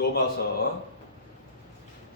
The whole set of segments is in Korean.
로마서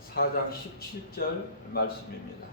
4장 17절 말씀입니다.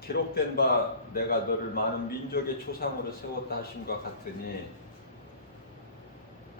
기록된 바 내가 너를 많은 민족의 조상으로 세웠다 하심과 같으니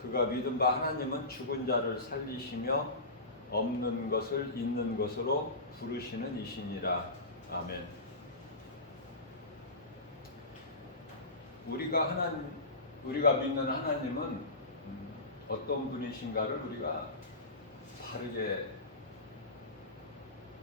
그가 믿은 바 하나님은 죽은 자를 살리시며 없는 것을 있는 것으로 부르시는 이시니라. 아멘. 우리가 믿는 하나님은 어떤 분이신가를 우리가 바르게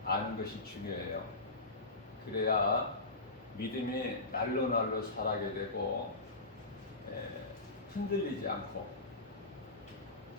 아는 것이 중요해요. 그래야 믿음이 날로 자라게 되고 흔들리지 않고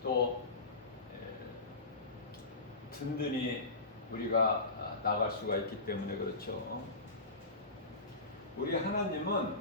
또 든든히 우리가 나갈 수가 있기 때문에 그렇죠. 우리 하나님은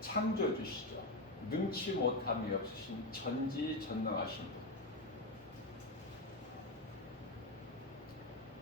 창조주시죠. 능치 못함이 없으신 전지전능하신 분.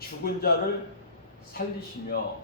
죽은 자를 살리시며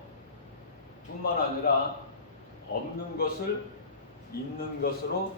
뿐만 아니라 없는 것을 있는 것으로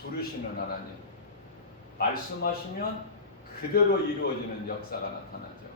부르시는 하나님. 말씀하시면 그대로 이루어지는 역사가 나타나죠.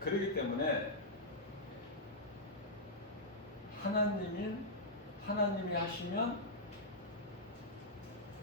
그렇기 때문에 하나님이 하시면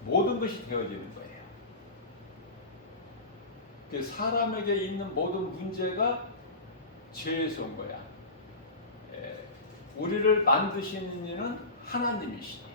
모든 것이 되어지는 거예요. 사람에게 있는 모든 문제가 죄에서 온 거야. 우리를 만드시는 이는 하나님이시니.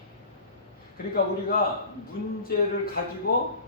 그러니까 우리가 문제를 가지고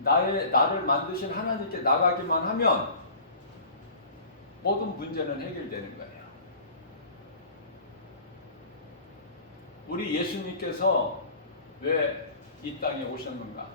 나를 만드신 하나님께 나가기만 하면 모든 문제는 해결되는 거예요. 우리 예수님께서 왜 이 땅에 오셨는가?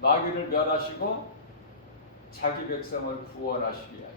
마귀를 멸하시고 자기 백성을 구원하시기 위하여.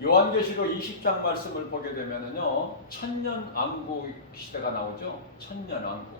요한계시록 20장 말씀을 보게 되면은요, 천년왕국 시대가 나오죠. 천년왕국.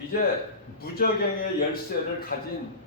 이제 무저갱의 열쇠를 가진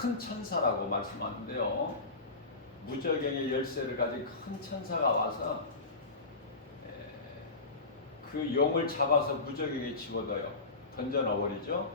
큰 천사라고 말씀하는데요. 무저갱의 열쇠를 가진 큰 천사가 와서 그 용을 잡아서 무저갱에 집어넣어요. 던져 넣어버리죠.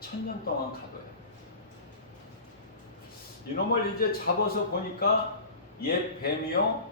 1000년 동안 가둬요. 이놈을 이제 잡아서 보니까 옛 뱀이요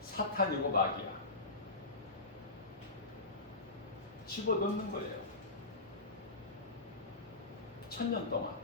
사탄이고 마귀야. 집어넣는 거예요. 1000년 동안.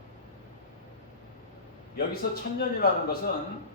여기서 1000년이라는 것은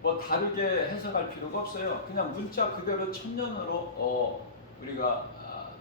뭐 다르게 해석할 필요가 없어요. 그냥 문자 그대로 1000년으로 우리가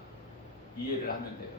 이해를 하면 돼요.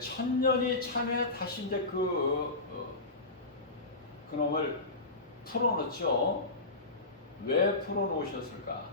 1000년이 차면 다시 이제 그놈을 풀어놓죠. 왜 풀어놓으셨을까?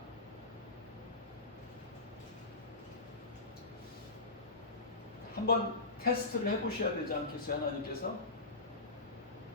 한번 테스트를 해보셔야 되지 않겠어요, 하나님께서?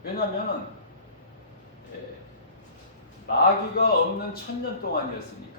왜냐하면 마귀가 없는 1000년 동안이었으니까.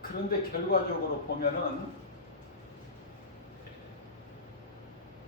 그런데 결과적으로 보면은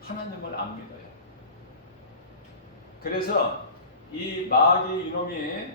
하나님을 안 믿어요. 그래서 이 마귀 이놈이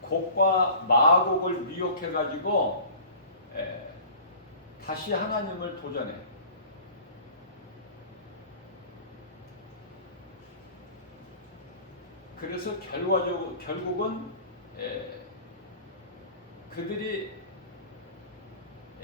곡과 마곡을 미혹해가지고 다시 하나님을 도전해. 그래서 결국은 그들이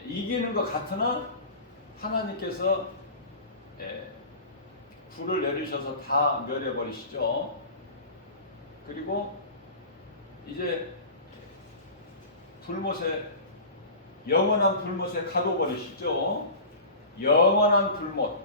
이기는 것 같으나 하나님께서 불을 내리셔서 다 멸해버리시죠. 그리고 이제 영원한 불못에 가둬버리시죠. 영원한 불못,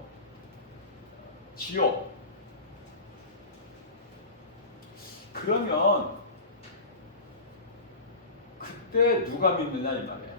지옥. 그러면 그때 누가 믿느냐 이 말이야.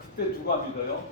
그때 누가 믿어요?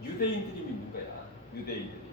유대인들이 믿는 거야. 유대인들이.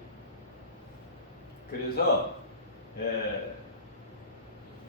그래서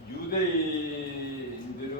유대인들의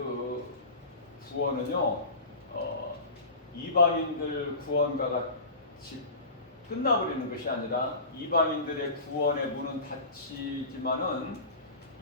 구원은요, 이방인들 구원과 같이 끝나버리는 것이 아니라 이방인들의 구원의 문은 닫히지만은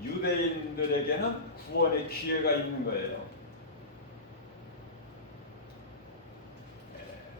유대인들에게는 구원의 기회가 있는 거예요.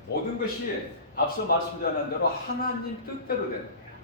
모든 것이 앞서 말씀드린 대로 하나님 뜻대로 되는 거예요.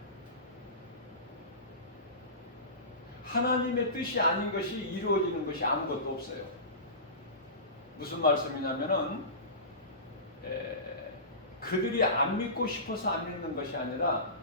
하나님의 뜻이 아닌 것이 이루어지는 것이 아무것도 없어요. 무슨 말씀이냐면은 그들이 안 믿고 싶어서 안 믿는 것이 아니라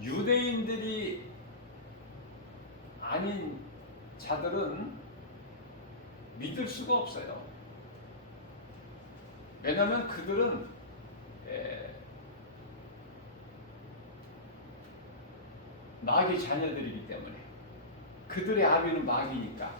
유대인들이 아닌 자들은 믿을 수가 없어요. 왜냐하면 그들은 마귀 자녀들이기 때문에 그들의 아비는 마귀니까.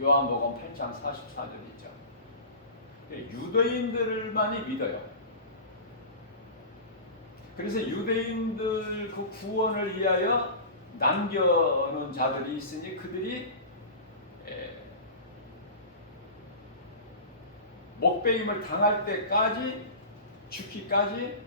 요한복음 8장 44절 있죠. 유대인들만이 믿어요. 그래서 유대인들 그 구원을 위하여 남겨놓은 자들이 있으니 그들이 목배임을 당할 때까지 죽기까지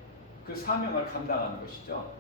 그 사명을 감당하는 것이죠.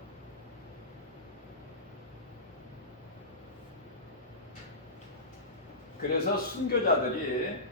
그래서 순교자들이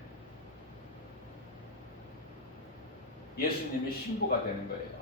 예수님의 신부가 되는 거예요.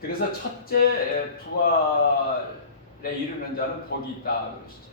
그래서 첫째 부활에 이르는 자는 복이 있다 그러시죠.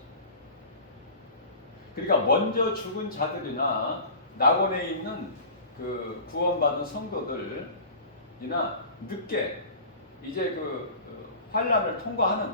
그러니까 먼저 죽은 자들이나 낙원에 있는 그 구원받은 성도들이나 늦게 이제 그 환난을 통과하는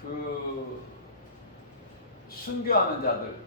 그 순교하는 자들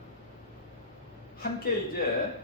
함께 이제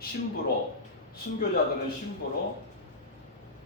신부로, 순교자들은 신부로,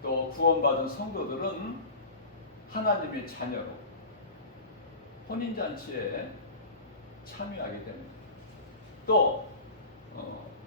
또 구원받은 성도들은 하나님의 자녀로 혼인잔치에 참여하게 됩니다. 또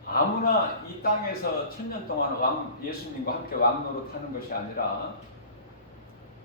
아무나 이 땅에서 천년 동안 예수님과 함께 왕노릇하는 것이 아니라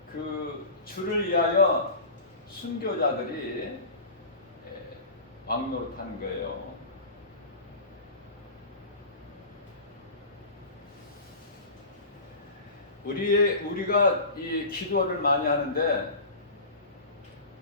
그 주를 위하여 순교자들이 왕노릇하는 거예요. 우리가 이 기도를 많이 하는데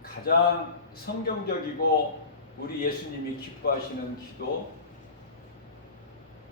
가장 성경적이고 우리 예수님이 기뻐하시는 기도,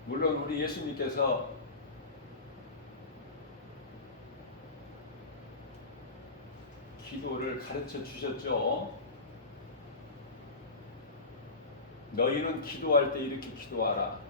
물론 우리 예수님께서 기도를 가르쳐 주셨죠. 너희는 기도할 때 이렇게 기도하라.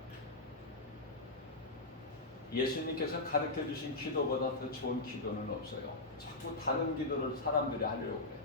예수님께서 가르쳐 주신 기도보다 더 좋은 기도는 없어요. 자꾸 다른 기도를 사람들이 하려고 그래요.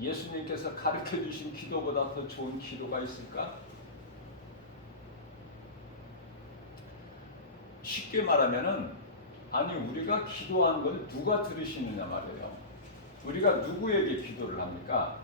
예수님께서 가르쳐 주신 기도보다 더 좋은 기도가 있을까? 쉽게 말하면은 아니 우리가 기도하는 걸 누가 들으시느냐 말이에요. 우리가 누구에게 기도를 합니까?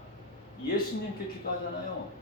예수님께 기도하잖아요.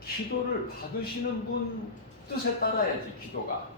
기도를 받으시는 분 뜻에 따라야지 기도가.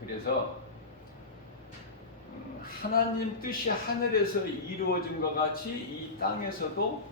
그래서 하나님 뜻이 하늘에서 이루어진 것 같이 이 땅에서도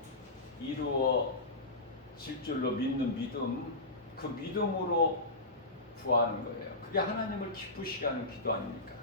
이루어질 줄로 믿는 믿음, 그 믿음으로 구하는 거예요. 그게 하나님을 기쁘시게 하는 기도 아닙니까?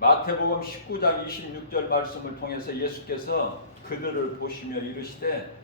마태복음 19장 26절 말씀을 통해서 예수께서 그들을 보시며 이르시되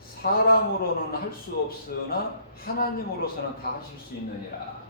사람으로는 할 수 없으나 하나님으로서는 다 하실 수 있느니라.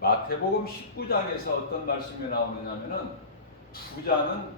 마태복음 19장에서 어떤 말씀이 나오느냐면은 부자는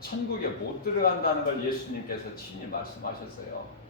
천국에 못 들어간다는 걸 예수님께서 친히 말씀하셨어요.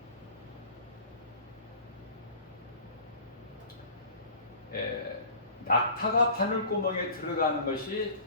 낙타가 바늘구멍에 들어가는 것이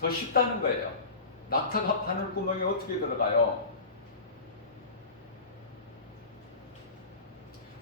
더 쉽다는 거예요. 낙타가 바늘구멍에 어떻게 들어가요?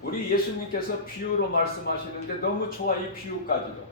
우리 예수님께서 비유로 말씀하시는데 너무 좋아. 이 비유까지도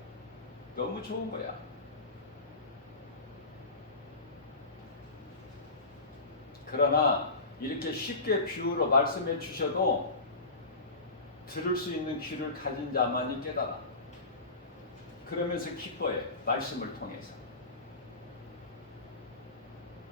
너무 좋은 거야. 그러나 이렇게 쉽게 비유로 말씀해 주셔도 들을 수 있는 귀를 가진 자만이 깨달아. 그러면서 기뻐해. 말씀을 통해서.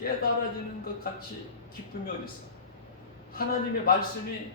깨달아지는 것 같이 기쁨이 어디 있어? 하나님의 말씀이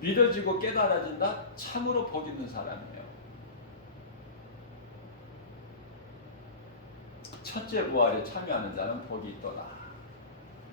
믿어지고 깨달아진다? 참으로 복 있는 사람이에요. 첫째 부활에 참여하는 자는 복이 있도다.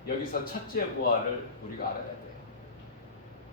여기서 첫째 부활을 우리가 알아야 돼요.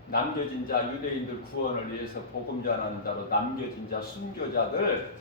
남겨진 자, 유대인들 구원을 위해서 복음 전하는 자로 남겨진 자, 순교자들,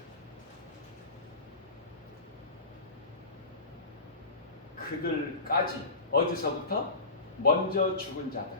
그들까지 어디서부터? 먼저 죽은 자들.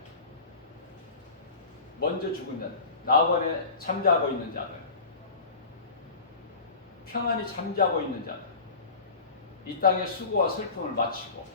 먼저 죽은 자들. 나원에 잠자고 있는 자들. 평안히 잠자고 있는 자들. 이 땅의 수고와 슬픔을 마치고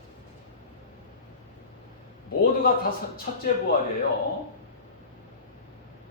모두가 다 첫째 부활이에요.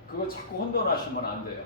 그거 자꾸 혼돈하시면 안 돼요.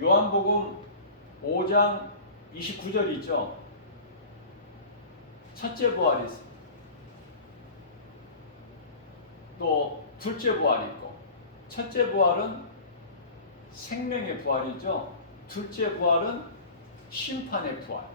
요한복음 5장 29절 있죠. 첫째 부활이 있어. 또 둘째 부활이 있고, 첫째 부활은 생명의 부활이죠. 둘째 부활은 심판의 부활.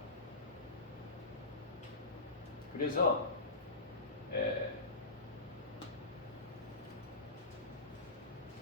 그래서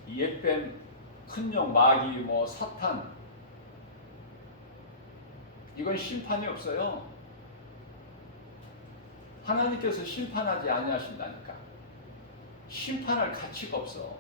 옛뱀, 큰용, 마귀, 사탄, 이건 심판이 없어요. 하나님께서 심판하지 아니하신다니까. 심판할 가치가 없어.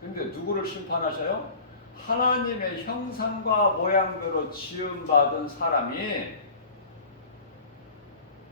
근데 누구를 심판하셔요? 하나님의 형상과 모양대로 지음받은 사람이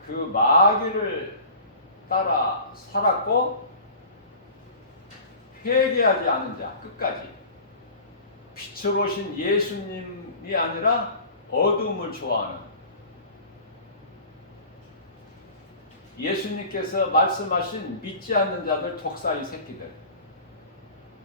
그 마귀를 따라 살았고 회개하지 않은 자 끝까지, 빛을 오신 예수님이 아니라 어둠을 좋아하는, 예수님께서 말씀하신 믿지 않는 자들, 독사의 새끼들.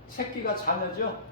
새끼가 자녀죠.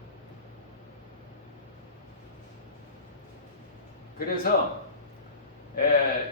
그래서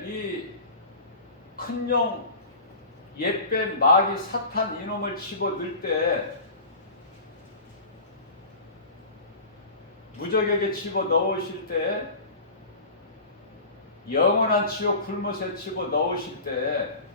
이 큰용, 옛뱀, 마귀, 사탄 이놈을 집어넣을 때, 무적에게 집어넣으실 때, 영원한 지옥 불못에 집어넣으실 때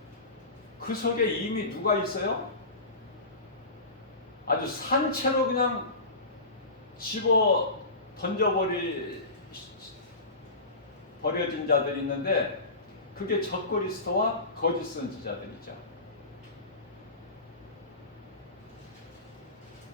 그 속에 이미 누가 있어요? 아주 산채로 그냥 집어 버려진 자들이 있는데, 그게 적그리스도와 거짓 선지자들이죠.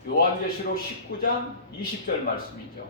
요한계시록 19장 20절 말씀이죠.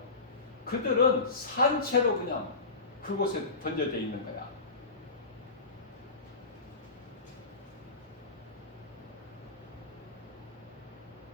그들은 산채로 그냥 그곳에 던져져 있는 거야.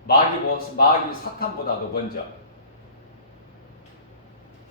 마귀 사탄보다도 먼저,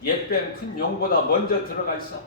옛뱀 큰 용보다 먼저 들어가 있어.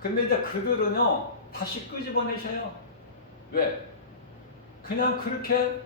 근데 이제 그들은요 다시 끄집어내셔요. 왜? 그냥 그렇게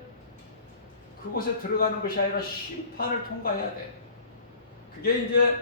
그곳에 들어가는 것이 아니라 심판을 통과해야 돼. 그게 이제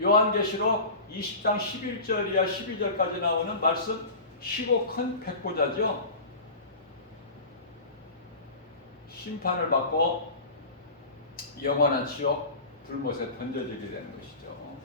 요한계시록 20장 11절이야 12절까지 나오는 말씀, 시고 큰 백보자죠. 심판을 받고 영원한 지옥 불못에 던져지게 되는 것이죠.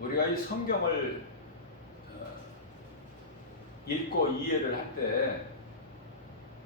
우리가 이 성경을 읽고 이해를 할 때,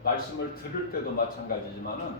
말씀을 들을 때도 마찬가지지만은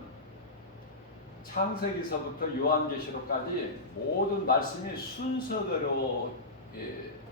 창세기서부터 요한계시록까지 모든 말씀이 순서대로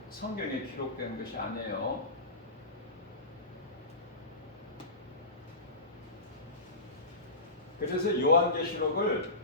성경에 기록된 것이 아니에요. 그래서 요한계시록을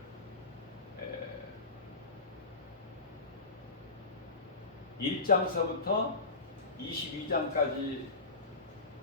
1장서부터 22장까지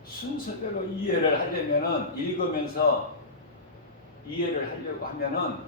순서대로 이해를 하려면은, 읽으면서 이해를 하려고 하면은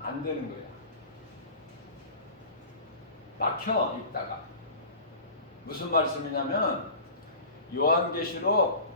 안 되는 거야. 막혀 읽다가. 무슨 말씀이냐면, 요한계시록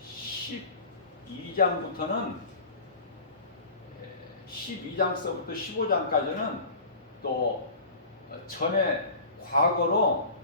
12장부터는 12장서부터 15장까지는 또 전에 과거로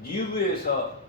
리브에서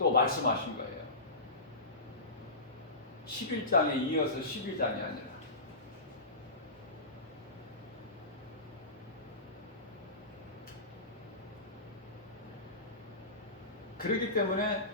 또 말씀하신 거예요. 11장에 이어서 12장이 아니라. 그렇기 때문에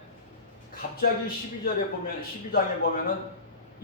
갑자기 12절에 보면 12장에 보면은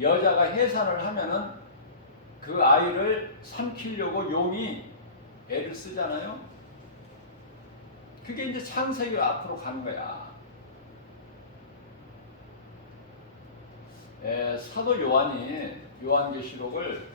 여자가 해산을 하면은 그 아이를 삼키려고 용이 애를 쓰잖아요. 그게 이제 창세기로 앞으로 가는 거야. 사도 요한이 요한계시록을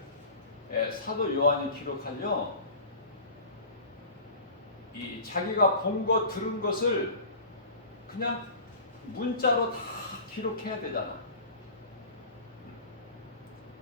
사도 요한이 기록하죠. 이 자기가 본 것 들은 것을 그냥 문자로 다 기록해야 되잖아.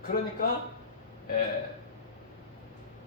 그러니까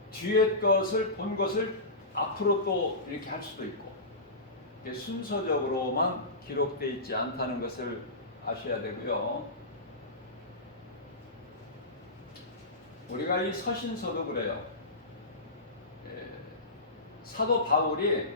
뒤에 것을 본 것을 앞으로 또 이렇게 할 수도 있고 순서적으로만 기록되어 있지 않다는 것을 아셔야 되고요. 우리가 이 서신서도 그래요. 사도 바울이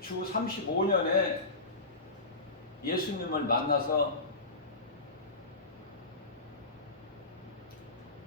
주 35년에 예수님을 만나서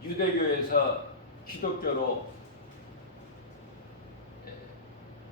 유대교에서 기독교로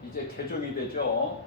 이제 개종이 되죠.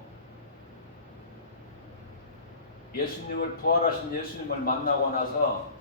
예수님을 부활하신 예수님을 만나고 나서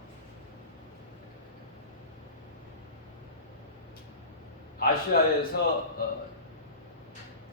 아시아에서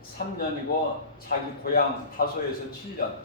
3년이고 자기 고향 다소에서 7년.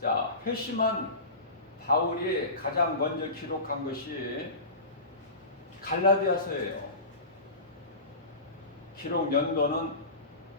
자, 회심한 바울이 가장 먼저 기록한 것이 갈라디아서예요. 기록 연도는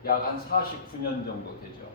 약 한 49년 정도 되죠.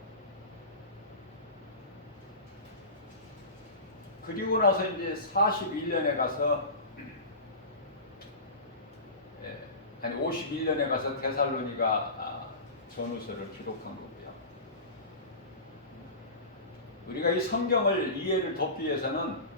그리고 나서 이제 41년에 가서 51년에 가서 데살로니가 전후서를 기록한 거고요. 우리가 이 성경을 이해를 돕기 위해서는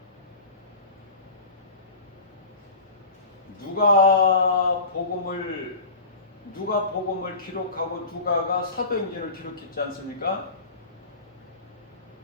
누가 복음을 기록하고 누가가 사도행전을 기록했지 않습니까?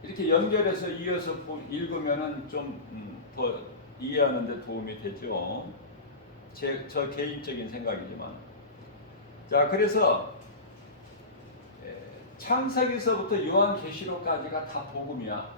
이렇게 연결해서 이어서 읽으면은 좀 더 이해하는 데 도움이 되죠. 저 개인적인 생각이지만. 자, 그래서 창세기서부터 요한계시록까지가 다 복음이야.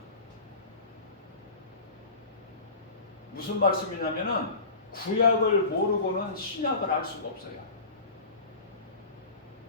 무슨 말씀이냐면은 구약을 모르고는 신약을 알 수가 없어요.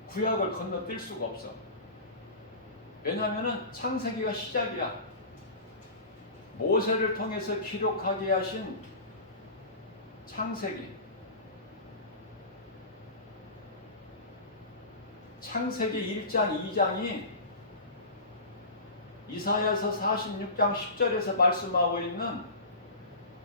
구약을 건너뛸 수가 없어. 왜냐하면은 창세기가 시작이야. 모세를 통해서 기록하게 하신 창세기. 창세기 1장, 2장이 이사야서 46장 10절에서 말씀하고 있는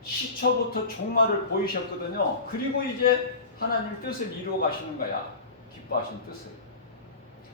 시초부터 종말을 보이셨거든요. 그리고 이제 하나님 뜻을 이루어 가시는 거야. 기뻐하신 뜻을.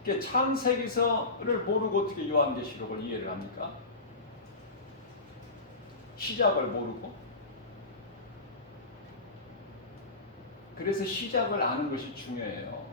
그러니까 창세기서를 모르고 어떻게 요한계시록을 이해를 합니까? 시작을 모르고. 그래서 시작을 아는 것이 중요해요.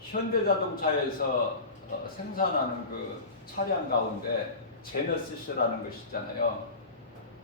현대자동차에서 생산하는 그 차량 가운데 제너시스라는 것이 있잖아요.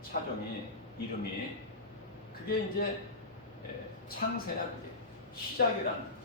차종이 이름이 그게 이제 창세야. 그게 시작이라는.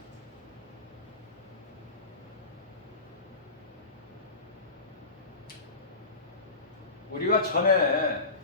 우리가 전에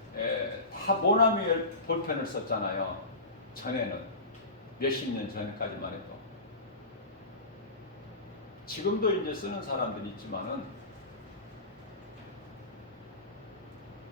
다 모나미엘 볼펜을 썼잖아요. 전에는 몇십 년 전까지만 해도. 지금도 이제 쓰는 사람들이 있지만은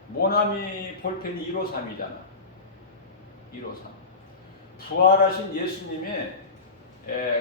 모나미 볼펜이 153이잖아. 153. 부활하신 예수님이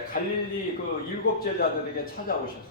갈릴리 그 7 제자들에게 찾아오셨어.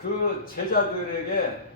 그 제자들에게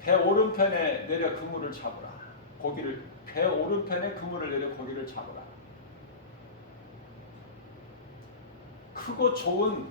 배 오른편에 내려 그물을 잡으라. 고기를 배 오른편에 그물을 내려 고기를 잡으라. 크고 좋은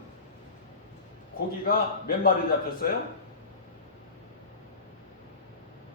고기가 몇 마리 잡혔어요?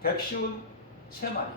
153마리.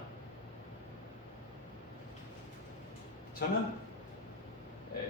저는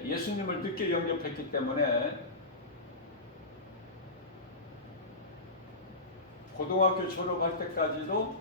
예수님을 늦게 영접했기 때문에 고등학교 졸업할 때까지도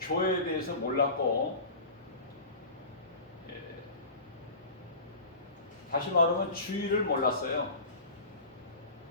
교회에 대해서 몰랐고, 다시 말하면 주의를 몰랐어요.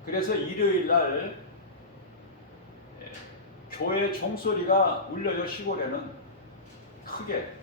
그래서 일요일 날 교회 종소리가 울려요. 시골에는 크게.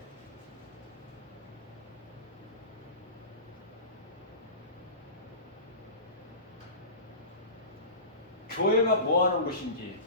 교회가 뭐 하는 곳인지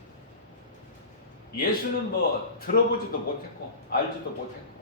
예수는 뭐 들어보지도 못했고 알지도 못했고,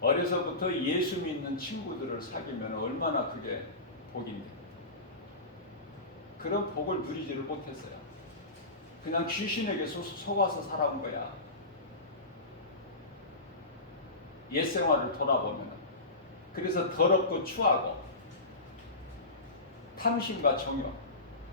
어려서부터 예수 믿는 친구들을 사귀면 얼마나 그게 복인데, 그런 복을 누리지를 못했어요. 그냥 귀신에게 속아서 살아온 거야. 옛 생활을 돌아보면. 그래서 더럽고 추하고 탐심과 정욕,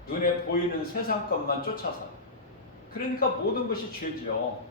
눈에 보이는 세상 것만 쫓아서, 그러니까 모든 것이 죄죠.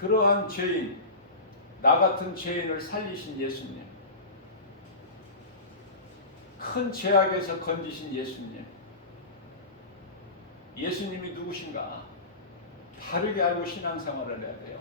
그러한 죄인, 나 같은 죄인을 살리신 예수님, 큰 죄악에서 건지신 예수님, 예수님이 누구신가 바르게 알고 신앙생활을 해야 돼요.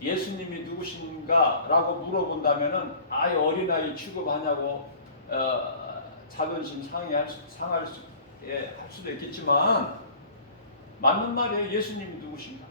예수님이 누구신가 라고 물어본다면은 아예 어린아이 취급하냐고 자존심 상할 수도 있겠지만, 맞는 말이에요. 예수님이 누구신가.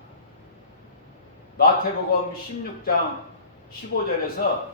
마태복음 16장 15절에서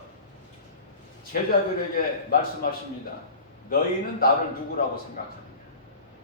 제자들에게 말씀하십니다. 너희는 나를 누구라고 생각하느냐.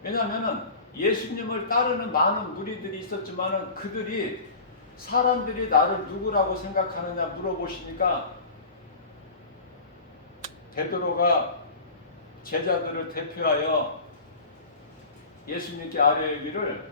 왜냐하면 예수님을 따르는 많은 무리들이 있었지만 그들이 사람들이 나를 누구라고 생각하느냐 물어보시니까 베드로가 제자들을 대표하여 예수님께 아뢰기를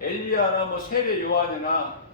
엘리야나 뭐 세례 요한이나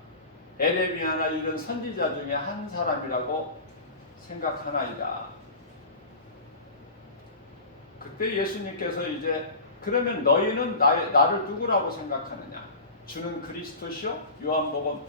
에레미야나 이런 선지자 중에 한 사람이라고 생각하나이다. 그때 예수님께서 이제 그러면 너희는 나를 누구라고 생각하느냐? 주는 그리스도시요? 요한복음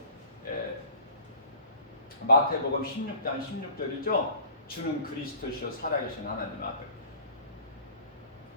마태복음 16장 16절이죠. 주는 그리스도시요 살아계신 하나님 아들.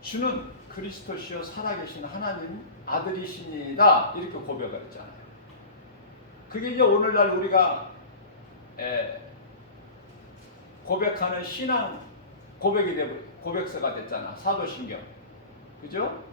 주는 그리스도시요 살아계신 하나님 아들이시니다. 이렇게 고백을 했잖아요. 그게 이제 오늘날 우리가 고백하는 신앙 고백서가 됐잖아. 사도신경. 그죠?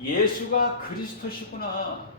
예수가 그리스도시구나.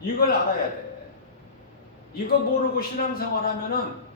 이걸 알아야 돼. 이거 모르고 신앙생활하면은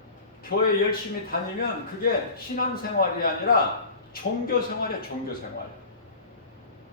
교회 열심히 다니면 그게 신앙생활이 아니라 종교생활이야. 종교생활.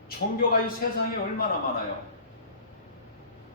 종교가 이 세상에 얼마나 많아요.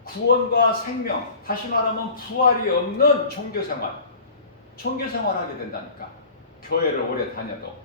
구원과 생명, 다시 말하면 부활이 없는 종교생활. 종교생활 하게 된다니까. 교회를 오래 다녀도.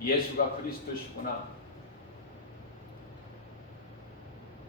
예수가 그리스도시구나.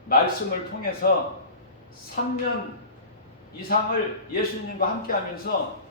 말씀을 통해서 3년 이상을 예수님과 함께 하면서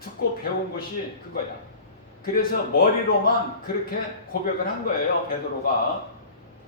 듣고 배운 것이 그거야. 그래서 머리로만 그렇게 고백을 한 거예요. 베드로가.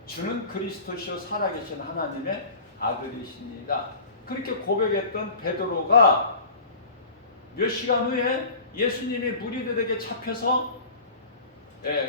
주는 그리스도시요 살아계신 하나님의 아들이십니다. 그렇게 고백했던 베드로가 몇 시간 후에 예수님이 무리들에게 잡혀서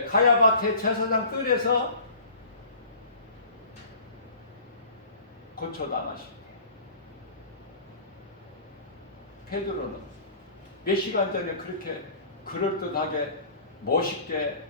가야바 대제사장 뜰에서 고초당하십니다. 베드로는 몇 시간 전에 그렇게 그럴듯하게 멋있게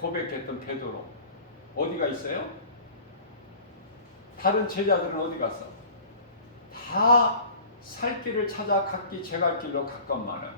고백했던 베드로 어디가 있어요? 다른 제자들은 어디 갔어? 다 살 길을 찾아 각기 제갈 길로 가건만은.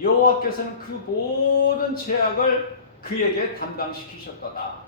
여호와께서는 그 모든 죄악을 그에게 담당시키셨도다.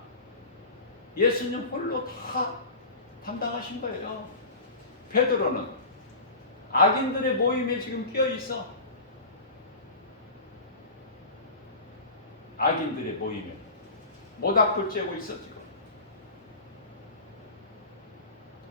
예수님 홀로 다 담당하신 거예요. 베드로는 악인들의 모임에 지금 끼어 있어. 악인들의 모임에 모닥불 쬐고 있어 지금.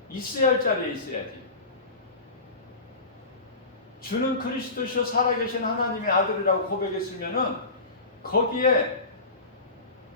있어야 할 자리에 있어야지. 주는 그리스도시요 살아계신 하나님의 아들이라고 고백했으면은 거기에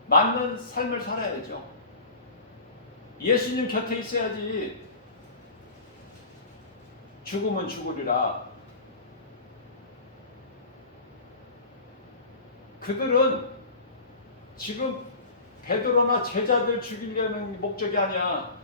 맞는 삶을 살아야죠. 예수님 곁에 있어야지. 죽으면 죽으리라. 그들은 지금 베드로나 제자들 죽이려는 목적이 아니야.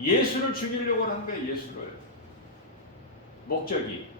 예수를 죽이려고 하는 거야. 예수를. 목적이.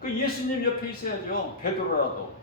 그 예수님 옆에 있어야죠. 베드로라도.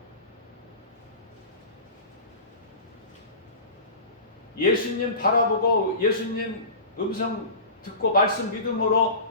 예수님 바라보고 예수님 음성 듣고 말씀 믿음으로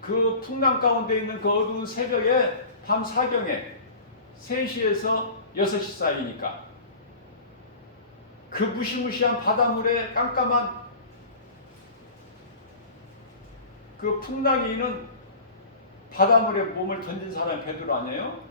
그 풍랑 가운데 있는 그 어두운 새벽에 밤 사경에 3시에서 6시 사이니까 그 무시무시한 바닷물에 깜깜한 그 풍랑이 있는 바닷물에 몸을 던진 사람이 베드로 아니에요?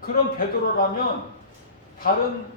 그런 베드로라면 다른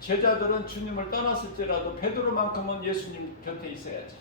제자들은 주님을 떠났을지라도 베드로만큼은 예수님 곁에 있어야지.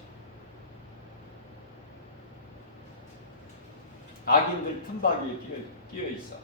악인들 틈바귀에 끼어 있어.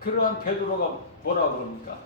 그러한 베드로가 뭐라 그럽니까?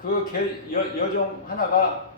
그 여종 하나가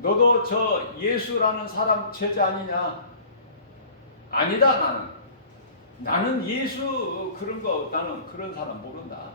너도 저 예수라는 사람 제자 아니냐? 아니다. 나는 예수 그런 거 나는 그런 사람 모른다.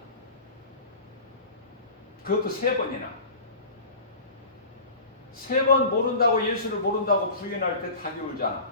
그것도 3번이나. 3번 모른다고 예수를 모른다고 부인할 때 닭이 울잖아.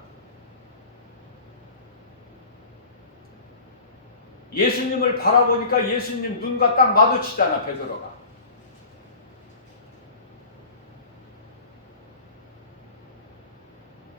예수님을 바라보니까 예수님 눈과 딱 마주치잖아. 베드로가.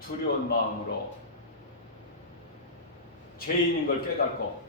두려운 마음으로 죄인인 걸 깨닫고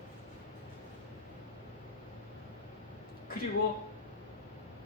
그리고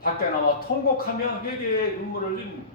밖에 나와 통곡하며 회개의 눈물을 흘린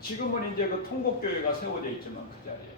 지금은 이제 그 통곡교회가 세워져 있지만 그 자리에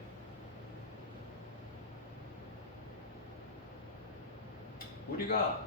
우리가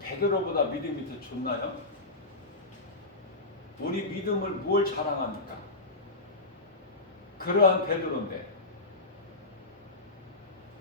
베드로보다 믿음이 더 좋나요? 우리 믿음을 뭘 자랑합니까? 그러한 베드로인데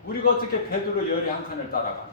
우리가 어떻게 베드로 열이 한 칸을 따라가?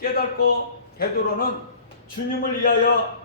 깨닫고 베드로는 주님을 위하여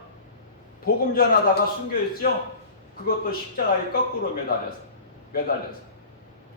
복음 전하다가 숨겨있죠? 그것도 십자가에 거꾸로 매달려서.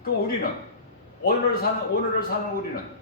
그럼 우리는 오늘을 사는 우리는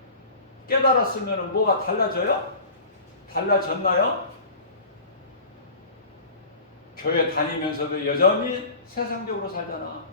깨달았으면 뭐가 달라져요? 달라졌나요? 교회 다니면서도 여전히 세상적으로 살잖아.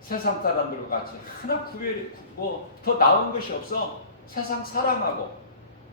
세상 사람들과 같이 하나 구별이고 더 나은 것이 없어. 세상 사랑하고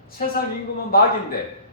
세상 임금은 마귀인데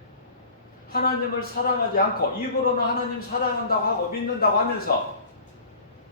하나님을 사랑하지 않고 입으로는 하나님 사랑한다고 하고 믿는다고 하면서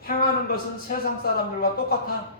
행하는 것은 세상 사람들과 똑같아.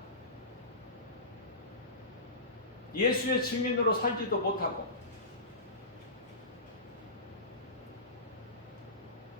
예수의 증인으로 살지도 못하고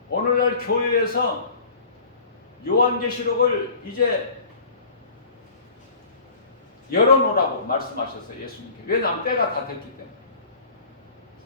오늘날 교회에서 요한계시록을 이제 열어놓으라고 말씀하셨어요. 예수님께. 왜냐하면 때가 다 됐기 때문에.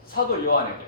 사도 요한에게.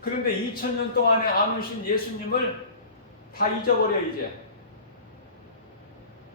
그런데 2000년 동안에 안 오신 예수님을 다 잊어버려 이제.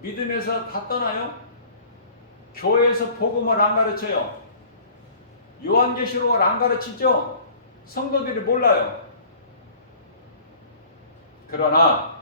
믿음에서 다 떠나요. 교회에서 복음을 안 가르쳐요. 요한계시록을 안 가르치죠. 성도들이 몰라요. 그러나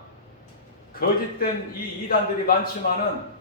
거짓된 이 이단들이 많지만은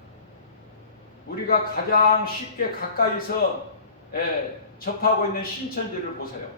우리가 가장 쉽게 가까이서 접하고 있는 신천지를 보세요.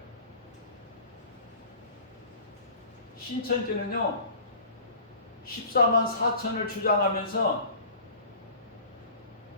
신천지는요 14만 4천을 주장하면서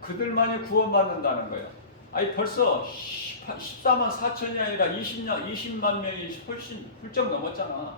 그들만이 구원받는다는 거예요. 아니 벌써 14만 4천이 아니라 20만 명이 훨씬 훌쩍 넘었잖아.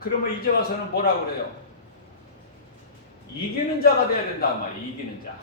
그러면 이제 와서는 뭐라고 그래요? 이기는 자가 돼야 된단 말이야. 이기는 자.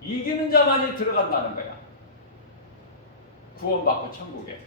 이기는 자만이 들어간다는 거야. 구원받고 천국에.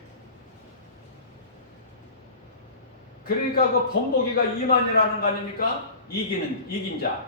그러니까 그 본보기가 이만이라는 거 아닙니까? 이긴 자.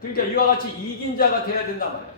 그러니까 이와 같이 이긴 자가 돼야 된단 말이야.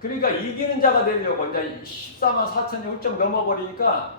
그러니까 이기는 자가 되려고 이제 14만 4천이 훌쩍 넘어버리니까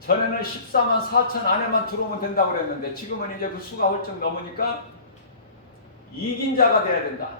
전에는 14만 4천 안에만 들어오면 된다고 그랬는데 지금은 이제 그 수가 훌쩍 넘으니까 이긴 자가 돼야 된다.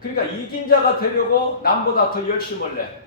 그러니까 이긴 자가 되려고 남보다 더 열심을 내.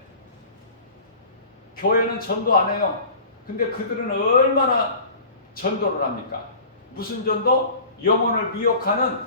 교회는 전도 안 해요. 근데 그들은 얼마나 전도를 합니까? 무슨 전도? 영혼을 미혹하는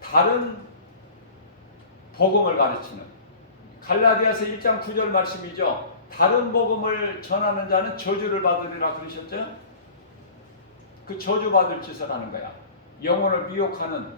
다른 복음을 가르치는. 갈라디아서 1장 9절 말씀이죠. 다른 복음을 전하는 자는 저주를 받으리라 그러셨죠? 그 저주받을 짓을 하는 거야. 영혼을 미혹하는.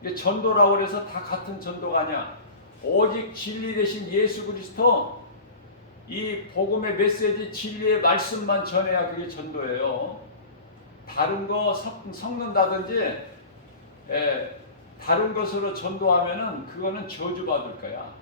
이게 전도라고 해서 다 같은 전도가 아니야. 오직 진리 대신 예수 그리스도 이 복음의 메시지 진리의 말씀만 전해야 그게 전도예요. 다른 거 섞는다든지 다른 것으로 전도하면은 그거는 저주받을 거야.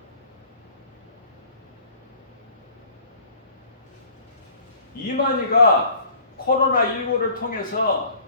이만희가 코로나19를 통해서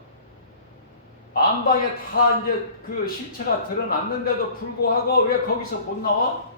안방에 다 이제 그 실체가 드러났는데도 불구하고 왜 거기서 못 나와?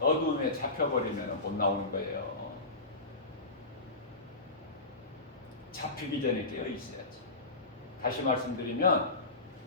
어둠에 잡혀버리면 못 나오는 거예요. 잡히기 전에 깨어 있어야지. 다시 말씀드리면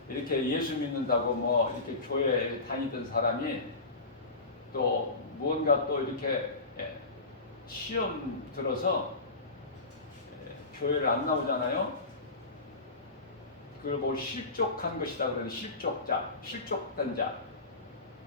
이렇게 예수 믿는다고 뭐 이렇게 교회에 다니던 사람이 또 무언가 또 이렇게 시험 들어서 교회를 안 나오잖아요. 그걸 뭐 실족한 것이다 그러는 실족자, 실족된 자.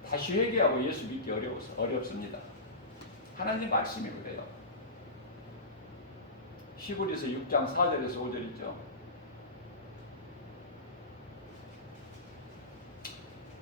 다시 회개하고 예수 믿기 어렵습니다. 하나님 말씀이 그래요. 히브리서 6장 4절에서 5절 있죠.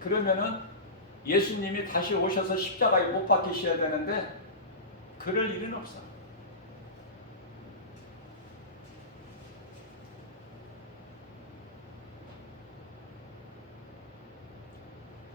그러면은 예수님이 다시 오셔서 십자가에 못 박히셔야 되는데 그럴 일은 없어.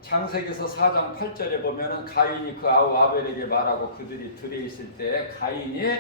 창세기서 4장 8절에 보면은 가인이 그 아우 아벨에게 말하고 그들이 들에 있을 때 가인이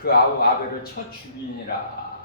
그 아우 아벨을 쳐 죽이니라.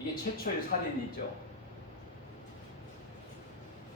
이게 최초의 살인이죠.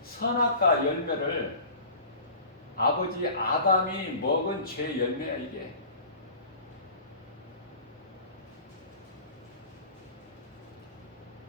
선악과 열매를 아버지 아담이 먹은 죄 열매야 이게.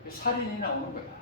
살인이 나오는 거야.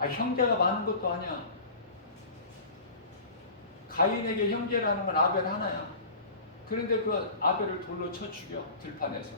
형제가 많은 것도 아니야. 가인에게 형제라는 건 아벨 하나야. 그런데 그 아벨을 돌로 쳐 죽여 들판에서.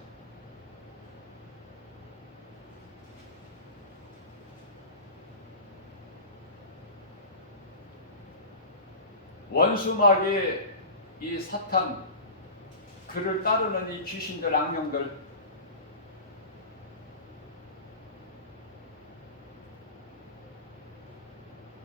원수마귀 이 사탄, 그를 따르는 이 귀신들, 악령들,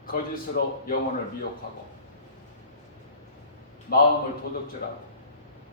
거짓으로 영혼을 미혹하고 마음을 도둑질하고,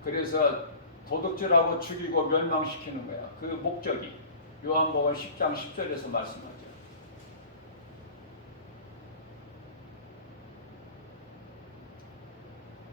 그래서 도둑질하고 죽이고 멸망시키는 거야. 그 목적이 요한복음 10장 10절에서 말씀하죠.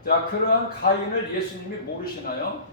자, 그러한 가인을 예수님이 모르시나요?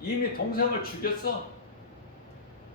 이미 동생을 죽였어.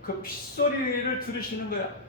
그 핏소리를 들으시는 거야.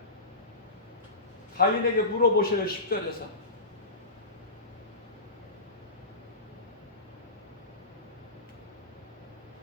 가인에게 물어보시는 10절에서.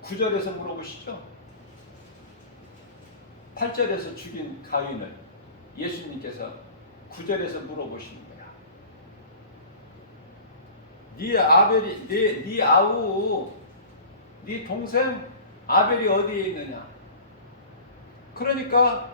(9절에서) 물어보시죠. 8절에서 죽인 가인을 예수님께서 9절에서 물어보시는 거야. 네 아우 네 동생 아벨이 어디에 있느냐? 그러니까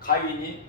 가인이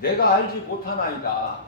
내가 알지 못하나이다.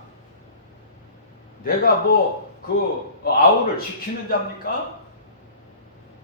내가 뭐 그 아우를 지키는 자입니까?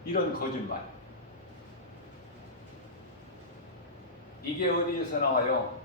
이런 거짓말. 이게 어디에서 나와요?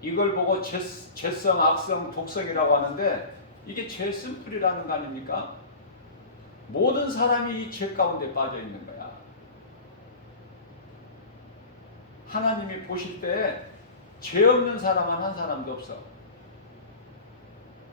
이걸 보고 죄성, 악성, 독성이라고 하는데 이게 죄 심플이라는 거 아닙니까? 모든 사람이 이 죄 가운데 빠져 있는 거야. 하나님이 보실 때 죄 없는 사람 한 사람도 없어.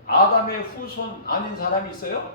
아담의 후손 아닌 사람이 있어요?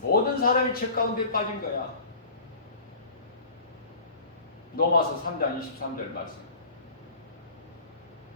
모든 사람이 죄 가운데 빠진 거야. 로마서 3장 23절 말씀.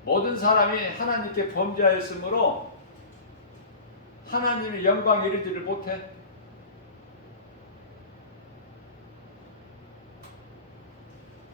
모든 사람이 하나님께 범죄하였으므로 하나님의 영광에 이르지를 못해.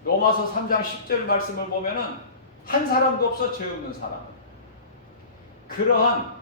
로마서 3장 10절 말씀을 보면은 한 사람도 없어, 죄 없는 사람. 그러한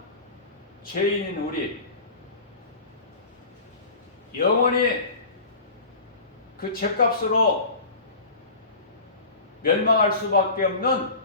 죄인인 우리 영원히 그 죄값으로 멸망할 수밖에 없는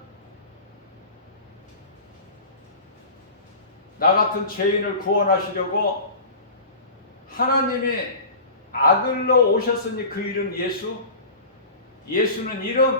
나 같은 죄인을 구원하시려고 하나님이 아들로 오셨으니 그 이름 예수. 예수는 이름,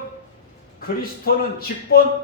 그리스도는 직분,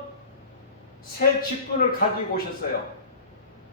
새 직분을 가지고 오셨어요.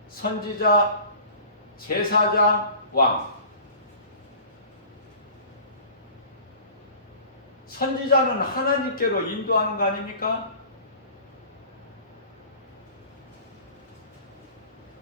선지자, 제사장, 왕. 선지자는 하나님께로 인도하는 거 아닙니까?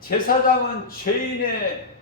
제사장은 죄인의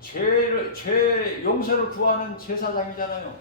죄 용서를 구하는 제사장이잖아요.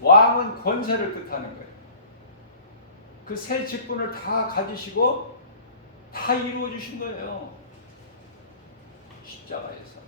왕은 권세를 뜻하는 거예요. 그 세 직분을 다 가지시고 다 이루어 주신 거예요. 십자가에서.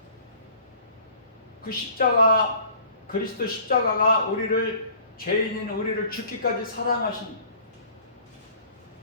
그 십자가, 그리스도 십자가가 우리를, 죄인인 우리를 죽기까지 사랑하신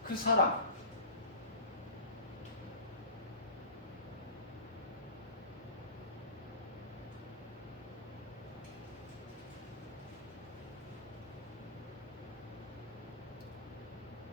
그 사랑.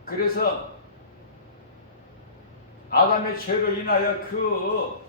그래서 아담의 죄로 인하여 그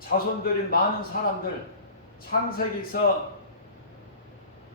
자손들인 많은 사람들, 창세기서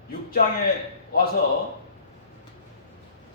6장에 와서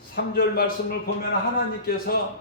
3절 말씀을 보면 하나님께서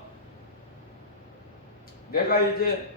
내가 이제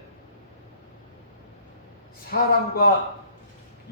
사람과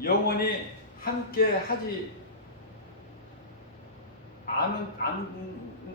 영원히 함께 하지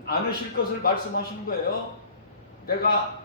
않으실 것을 말씀하시는 거예요. 내가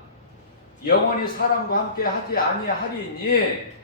영원히 사람과 함께 하지 아니하리니,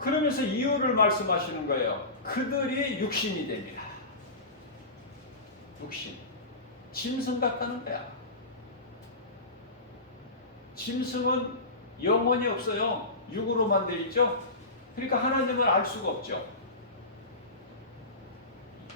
그러면서 이유를 말씀하시는 거예요. 그들이 육신이 됩니다. 육신. 짐승 같다는 거야. 짐승은 영혼이 없어요. 육으로만 돼 있죠. 그러니까 하나님을 알 수가 없죠.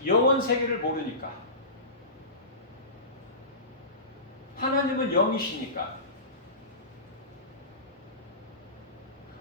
영혼 세계를 모르니까. 하나님은 영이시니까.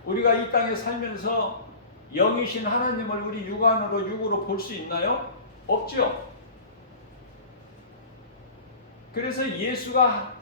우리가 이 땅에 살면서 영이신 하나님을 우리 육안으로, 육으로 볼 수 있나요? 없죠. 그래서 예수가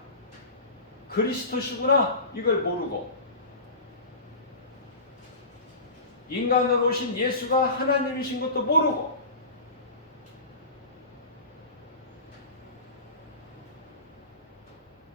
그리스도시구나 이걸 모르고, 인간으로 오신 예수가 하나님이신 것도 모르고,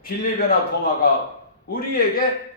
빌립이나 도마가 우리에게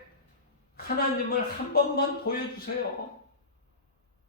하나님을 한 번만 보여주세요.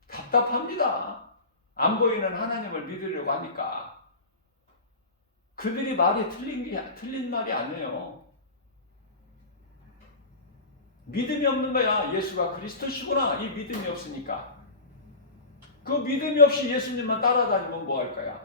답답합니다. 안 보이는 하나님을 믿으려고 하니까. 그들이 말이 틀린 말이 아니에요. 믿음이 없는 거야. 예수가 그리스도시구나. 이 믿음이 없으니까. 그 믿음이 없이 예수님만 따라다니면 뭐 할 거야?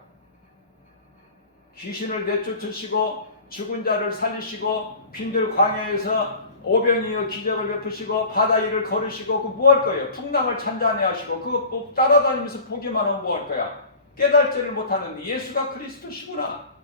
귀신을 내쫓으시고 죽은 자를 살리시고 빈들 광야에서 오병이어 기적을 베푸시고 바다 위를 걸으시고 그 뭐 할 거예요? 풍랑을 잔잔해 하시고 그거 따라다니면서 보기만 하면 뭐 할 거야? 깨달지를 못하는데 예수가 그리스도시구나.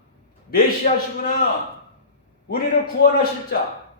메시아시구나. 우리를 구원하실 자.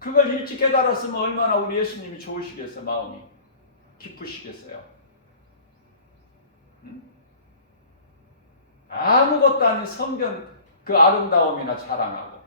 그걸 일찍 깨달았으면 얼마나 우리 예수님이 좋으시겠어요. 마음이 기쁘시겠어요. 아무것도 아닌 성전 그 아름다움이나 자랑하고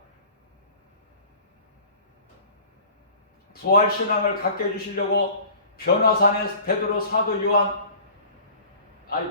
부활신앙을 갖게 해주시려고 변화산에 베드로, 사도 요한,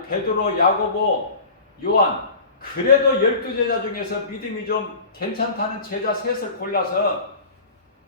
베드로, 야고보, 요한, 그래도 12제자 중에서 믿음이 좀 괜찮다는 제자 셋을 골라서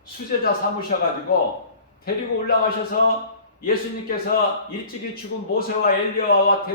수제자 삼으셔가지고 데리고 올라가셔서 예수님께서 일찍이 죽은 모세와 엘리야와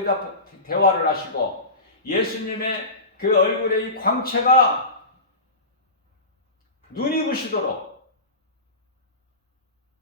대화를 하시고 예수님의 그 얼굴의 이 광채가 눈이 부시도록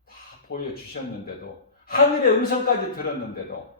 다 보여주셨는데도, 하늘의 음성까지 들었는데도,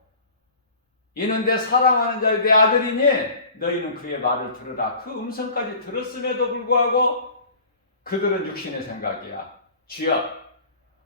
이는 내 사랑하는 자의 내 아들이니 너희는 그의 말을 들으라. 그 음성까지 들었음에도 불구하고 그들은 육신의 생각이야. 주여,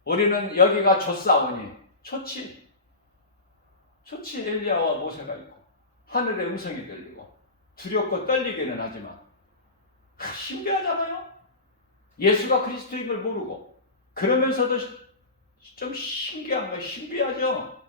우리는 여기가 좋사오니. 좋지. 엘리야와 모세가 있고 하늘의 음성이 들리고 두렵고 떨리기는 하지만 신기하잖아요. 예수가 그리스도인 걸 모르고 그러면서도 좀 신기한 거예요. 신비하죠.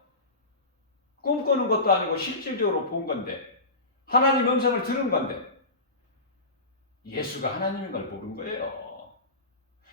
꿈꾸는 것도 아니고 실질적으로 본 건데, 하나님 음성을 들은 건데 예수가 하나님인 걸 모른 거예요.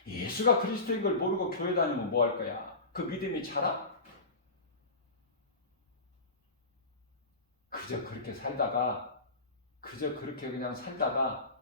예수가 그리스도인 걸 모르고 교회 다니면 뭐 할 거야? 그 믿음이 자라? 그저 그렇게 그냥 살다가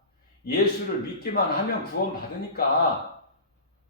예수를 믿기만 하면 구원받으니까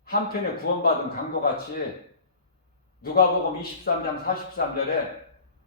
한편에 구원받은 강도같이 누가복음 23장 43절에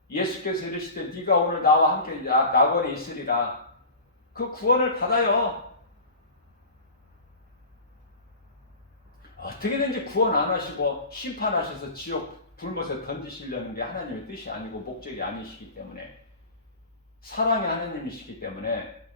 예수께서 이르시되 네가 오늘 나와 함께 낙원에 있으리라. 그 구원을 받아요. 어떻게든지 구원 안 하시고 심판하셔서 지옥 불못에 던지시려는 게 하나님의 뜻이 아니고 목적이 아니시기 때문에, 사랑의 하나님이시기 때문에,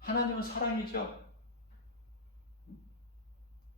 하나님은 사랑이죠.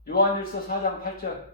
요한일서 4장 8절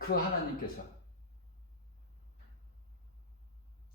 그 하나님께서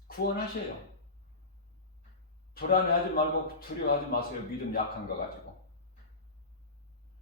구원하셔요. 불안해하지 말고 두려워하지 마세요. 믿음 약한 거 가지고.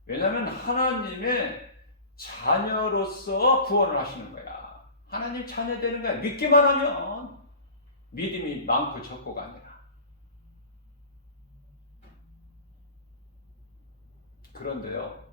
왜냐하면 하나님의 자녀로서 구원을 하시는 거야. 하나님 자녀 되는 거야. 믿기만 하면. 믿음이 많고 적고가 아니라. 그런데요,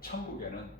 천국에는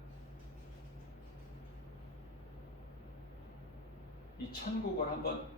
이 천국을 한번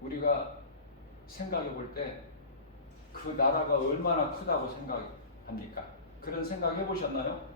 우리가 생각해 볼 때 그 나라가 얼마나 크다고 생각합니까? 그런 생각 해보셨나요?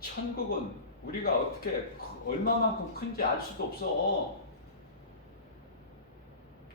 천국은 우리가 어떻게 얼마만큼 큰지 알 수도 없어.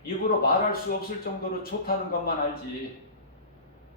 입으로 말할 수 없을 정도로 좋다는 것만 알지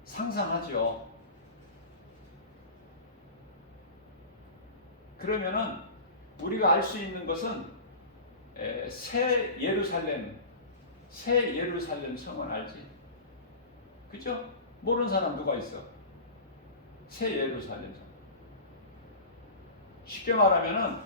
상상하죠. 그러면은 우리가 알 수 있는 것은 새 예루살렘 성은 알지? 그죠? 모르는 사람 누가 있어? 새 예루살렘 성. 쉽게 말하면은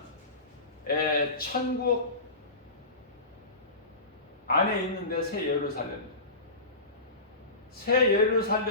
천국 안에 있는데 새 예루살렘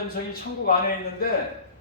성이 천국 안에 있는데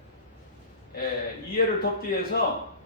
이해를 돕기 위해서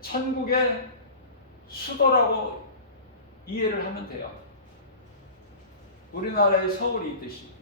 천국의 수도라고 이해를 하면 돼요. 우리나라의 서울이 있듯이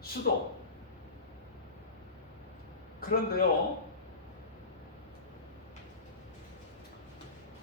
수도. 그런데요,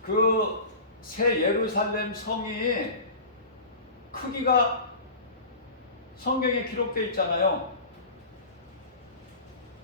그 새 예루살렘 성이 크기가 성경에 기록되어 있잖아요.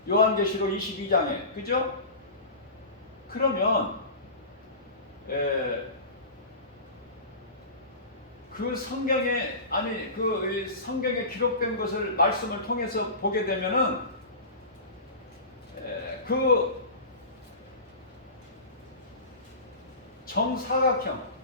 요한계시록 22장에. 그죠? 그러면 그 성경에 그 성경에 기록된 것을 말씀을 통해서 보게 되면은 그 정사각형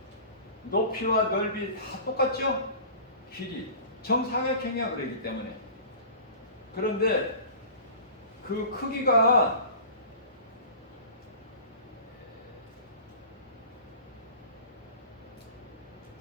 높이와 넓이 다 똑같죠? 길이 정사각형이야 그러기 때문에. 그런데 그 크기가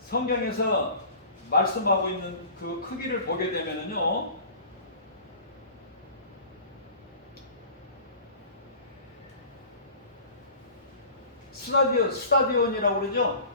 성경에서 말씀하고 있는 그 크기를 보게 되면은요, 스타디온이라고 그러죠.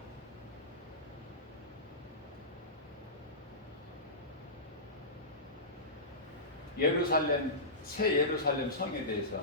새 예루살렘 성에 대해서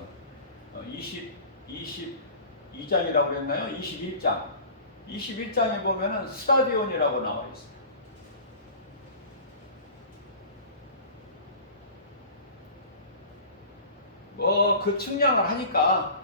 22장이라고 그랬나요? 21장. 21장에 보면은 스타디온이라고 나와 있어요. 그 측량을 하니까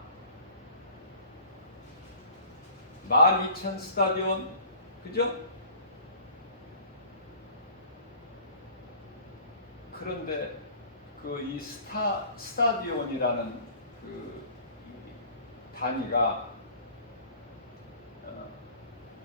12,000 스타디온, 그죠? 그런데 이 스타디온이라는 그 단위가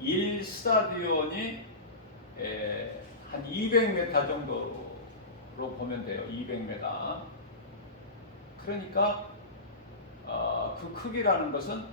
1스타디온이 한 200m 정도로 보면 돼요. 200m. 그러니까 그 크기라는 것은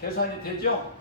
계산이 되죠.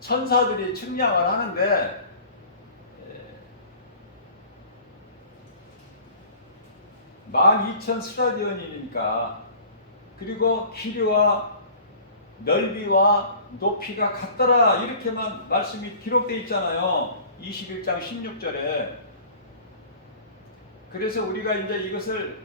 천사들이 측량을 하는데 12,000 스타디온이니까, 그리고 길이와 넓이와 높이가 같더라 이렇게만 말씀이 기록되어 있잖아요. 21장 16절에. 그래서 우리가 이제 이것을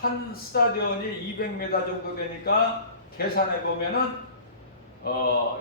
한 스타디온이 200m 정도 되니까 계산해 보면은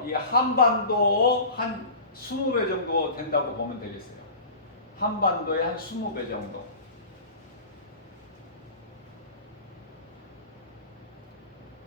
이 한반도 한 20배 정도 된다고 보면 되겠어요. 한반도의 한 20배 정도.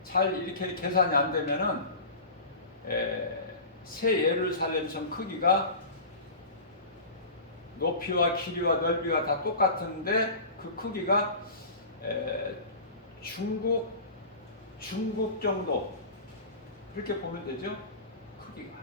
잘 이렇게 계산이 안 되면은 새 예루살렘 성 크기가 높이와 길이와 넓이가 다 똑같은데 그 크기가 중국 정도 그렇게 보면 되죠. 크기가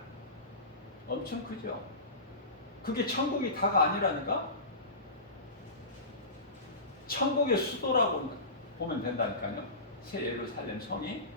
엄청 크죠. 그게 천국이 다가 아니라니까. 천국의 수도라고 보면 된다니까요. 새 예루살렘 성이.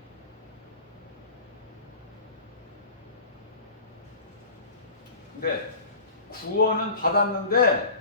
근데 구원은 받았는데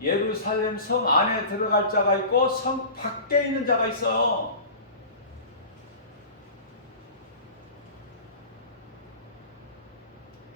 예루살렘 성 안에 들어갈 자가 있고 성 밖에 있는 자가 있어.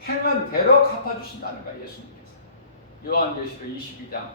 행한 대로 갚아주신다는 거야, 예수님께서. 요한계시록 22장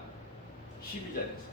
12절에서.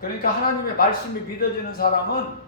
그러니까 하나님의 말씀이 믿어지는 사람은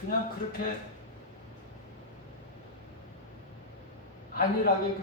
그냥 그렇게 안일하게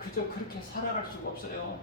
그저 그렇게 살아갈 수가 없어요.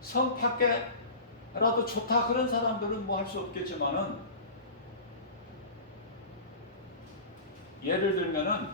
성 밖에라도 좋다 그런 사람들은 뭐 할 수 없겠지만은, 예를 들면은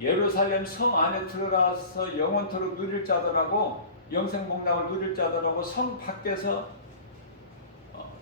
예루살렘 성 안에 들어가서 영원토록 누릴 자들하고 영생복락을 누릴 자들하고 성 밖에서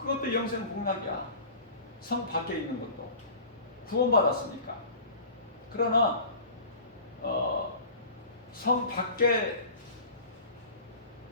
그것도 영생복락이야. 성 밖에 있는 것도 구원받았으니까. 그러나 성 밖에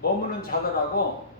머무는 자들하고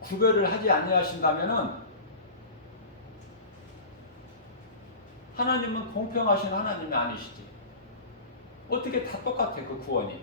구별을 하지 아니하신다면은 하나님은 공평하신 하나님이 아니시지. 어떻게 다 똑같아, 그 구원이.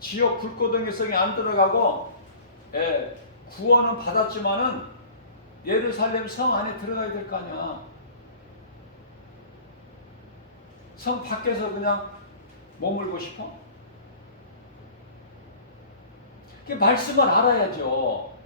지옥 불고등이성에 안 들어가고 구원은 받았지만은 예루살렘 성 안에 들어가야 될 거 아니야. 성 밖에서 그냥 머물고 싶어? 그 말씀을 알아야죠.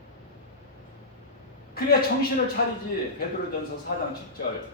그래야 정신을 차리지. 베드로전서 4장 10절.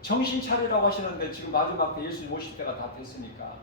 정신 차리라고 하시는데 지금 마지막 때 예수님 오실 때가 다 됐으니까.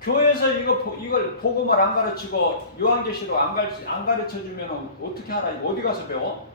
교회에서 이걸 복음을 안 가르치고 요한계시록 안 가르쳐주면 어떻게 하나? 어디 가서 배워?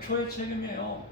교회 책임이에요.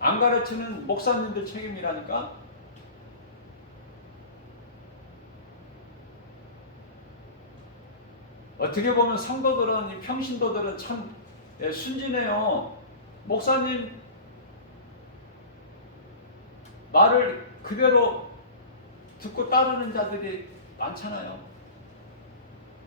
안 가르치는 목사님들 책임이라니까. 어떻게 보면 성도들은, 평신도들은 참 순진해요. 목사님 말을 그대로 듣고 따르는 자들이 많잖아요.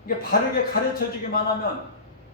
이게 바르게 가르쳐주기만 하면,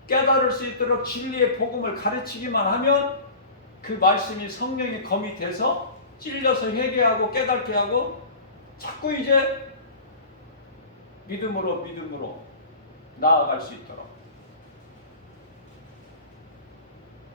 깨달을 수 있도록 진리의 복음을 가르치기만 하면 그 말씀이 성령의 검이 돼서 찔려서 회개하고 깨닫게 하고 자꾸 이제 믿음으로 나아갈 수 있도록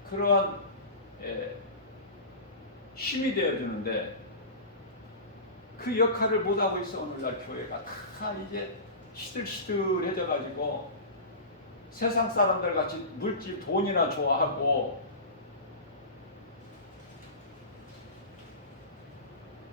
그러한 힘이 되어주는데, 그 역할을 못하고 있어. 오늘날 교회가 다 이제 시들시들해져 가지고 세상 사람들 같이 물질, 돈이나 좋아하고,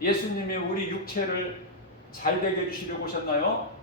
예수님이 우리 육체를 잘되게 해주시려고 오셨나요?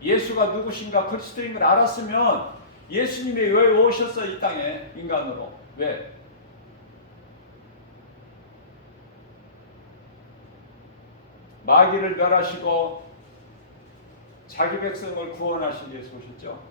예수가 누구신가, 그리스도인 걸 알았으면 예수님이 왜 오셨어 이 땅에 인간으로? 왜? 마귀를 멸하시고 자기 백성을 구원하시기 위해서 오셨죠.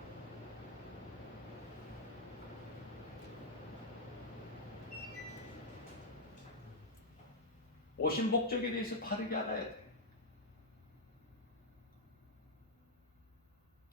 오신 목적에 대해서 바르게 알아야 돼.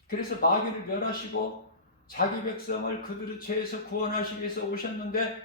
그래서 마귀를 멸하시고 자기 백성을 그들의 죄에서 구원하시기 위해서 오셨는데,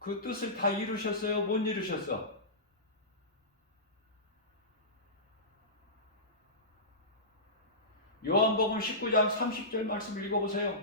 그 뜻을 다 이루셨어요? 못 이루셨어? 요한복음 19장 30절 말씀 읽어보세요.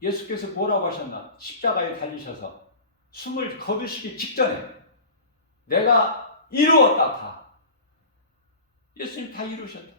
예수께서 뭐라고 하셨나? 십자가에 달리셔서 숨을 거두시기 직전에 내가 이루었다. 다. 예수님 다 이루셨다.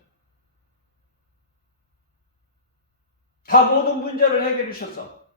다 모든 문제를 해결해 주셨어.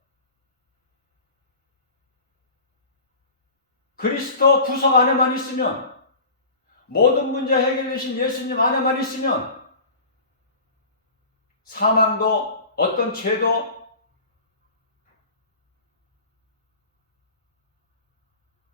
그리스도 구속 안에만 있으면, 모든 문제 해결되신 예수님 안에만 있으면 사망도 어떤 죄도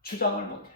주장을 못해.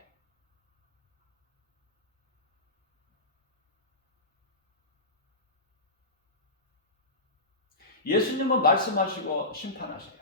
예수님은 말씀하시고 심판하세요.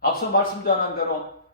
앞서 말씀드린 대로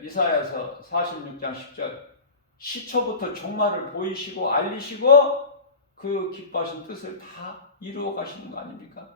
이사야서 46장 10절, 시초부터 종말을 보이시고 알리시고 그 기뻐하신 뜻을 다 이루어 가시는 거 아닙니까?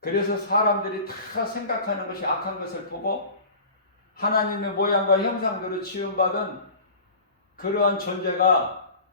그래서 사람들이 다 생각하는 것이 악한 것을 보고 하나님의 모양과 형상대로 지음받은 그러한 존재가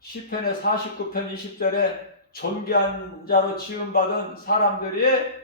시편의 49편 20절에 존귀한 자로 지음받은 사람들이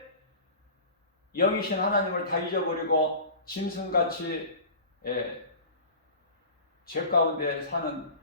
영이신 하나님을 다 잊어버리고 짐승같이 죄 가운데 사는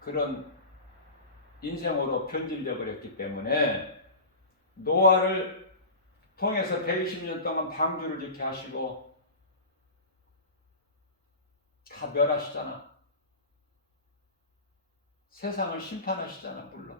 그런 인생으로 변질되어 버렸기 때문에, 노아를 통해서 120년 동안 방주를 짓게 하시고 다 멸하시잖아. 세상을 심판하시잖아, 물론.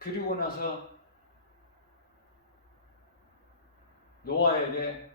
그리고 나서 노아에게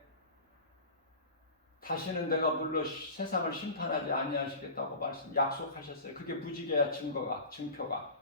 다시는 내가 물로 세상을 심판하지 아니하시겠다고 약속하셨어요. 그게 무지개야, 증표가.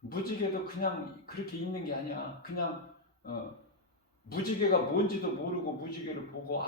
무지개도 그냥 그렇게 있는 게 아니야. 그냥 무지개가 뭔지도 모르고 무지개를 보고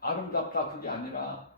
아름답다, 그게 아니라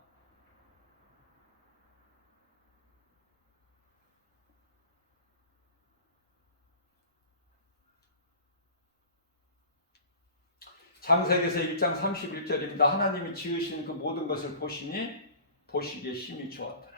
창세기에서 1장 31절입니다. 하나님이 지으신 그 모든 것을 보시니 보시기에 심히 좋았더라.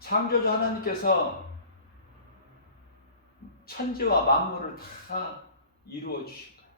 창조주 하나님께서 천지와 만물을 다 이루어 주신 거예요.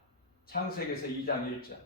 창세기에서 2장 1절.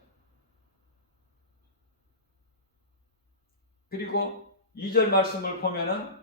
그리고 2절 말씀을 보면은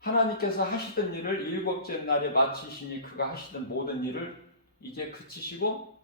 하나님께서 하시던 일을 일곱째 날에 마치시니 그가 하시던 모든 일을 이제 그치시고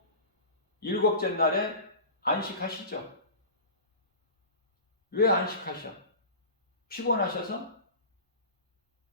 일곱째 날에 안식하시죠. 왜 안식하셔? 피곤하셔서?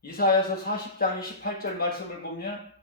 이사야서 40장 28절 말씀을 보면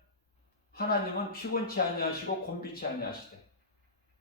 하나님은 피곤치 아니하시고 곤비치 아니하시되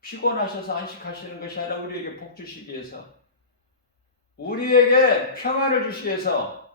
피곤하셔서 안식하시는 것이 아니라 우리에게 복 주시기 위해서, 우리에게 평안을 주시기 위해서,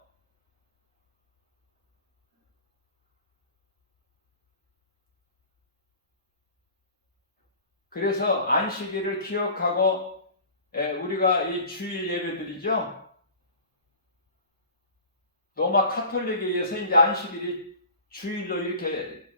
그래서 안식일을 기억하고 우리가 이 주일 예배드리죠. 로마 카톨릭에 의해서 이제 안식일이 주일로 이렇게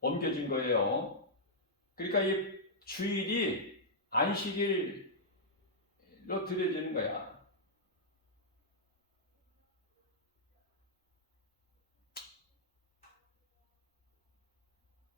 옮겨진 거예요. 그러니까 이 주일이 안식일로 드려지는 거야.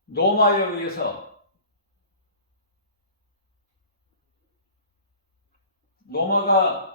로마에 의해서, 로마가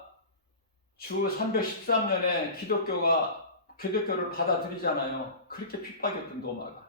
주 313년에 기독교를 받아들이잖아요. 그렇게 핍박했던 로마가.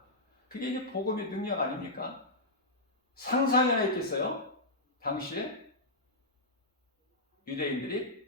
그게 이제 복음의 능력 아닙니까? 상상이나 있겠어요? 당시에 유대인들이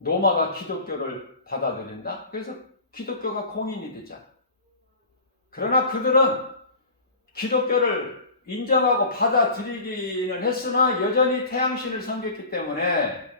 로마가 기독교를 받아들인다? 그래서 기독교가 공인이 되잖아. 그러나 그들은 기독교를 인정하고 받아들이기는 했으나 여전히 태양신을 섬겼기 때문에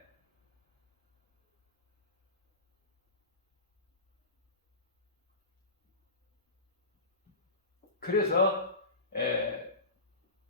그래서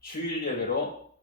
주일 예배로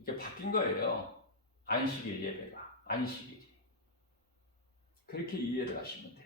이렇게 바뀐 거예요. 안식일 예배가. 안식일이. 그렇게 이해를 하시면 돼요.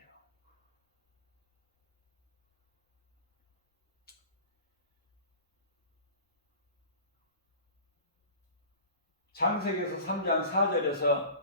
창세기에서 3장 4절에서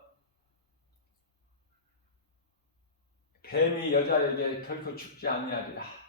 뱀이 여자에게 결코 죽지 아니하리라.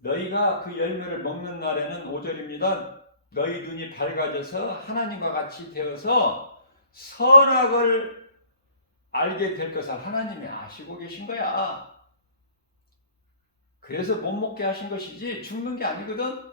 너희가 그 열매를 먹는 날에는 5절입니다. 너희 눈이 밝아져서 하나님과 같이 되어서 선악을 알게 될 것을 하나님이 아시고 계신 거야. 그래서 못 먹게 하신 것이지 죽는 게 아니거든.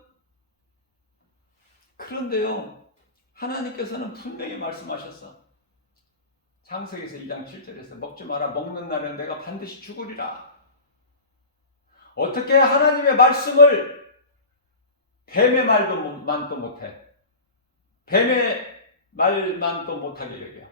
그런데요, 하나님께서는 분명히 말씀하셨어. 창세기에서 2장 7절에서 먹지 마라. 먹는 날은 내가 반드시 죽으리라. 어떻게 하나님의 말씀을 뱀의 말만도 못해? 뱀의 말만도 못하게 여겨.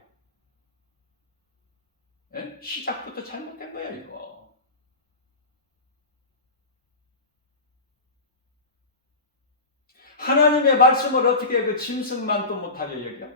에? 시작부터 잘못된 거야 이거. 하나님의 말씀을 어떻게 그 짐승만도 못하게 여겨?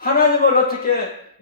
하나님을 어떻게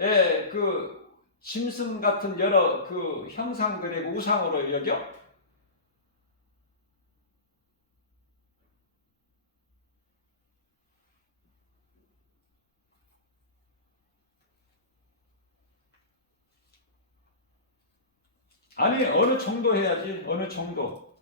그 짐승 같은 여러 그 형상들의 우상으로 여겨? 아니, 어느 정도 해야지. 어느 정도.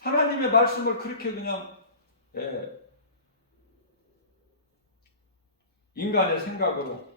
하나님의 말씀을 그렇게 그냥 인간의 생각으로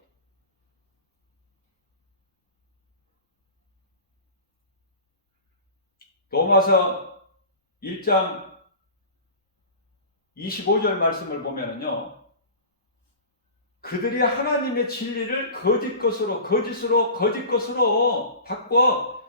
로마서 1장 25절 말씀을 보면은요, 그들이 하나님의 진리를 거짓 것으로 바꿔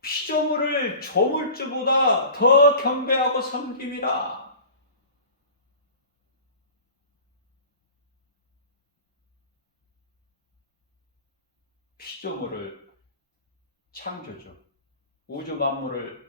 피조물을 조물주보다 더 경배하고 섬김이라. 피조물을, 창조주, 우주 만물을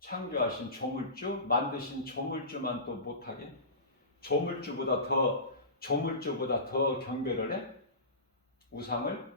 창조하신 조물주, 만드신 조물주만 또 못하게, 조물주보다 더 경배를 해? 우상을?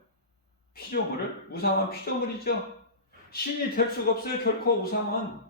피조물을? 우상은 피조물이죠. 신이 될 수가 없어요, 결코 우상은.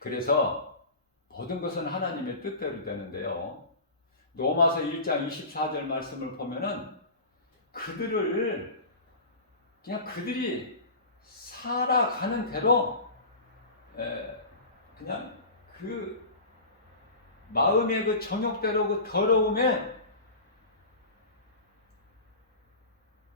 그래서 모든 것은 하나님의 뜻대로 되는데요. 로마서 1장 24절 말씀을 보면은 그들이 살아가는 대로 그냥 그 마음의 그 정욕대로 그 더러움에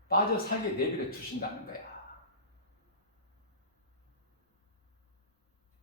빠져 살게 내버려 두신다는 거야.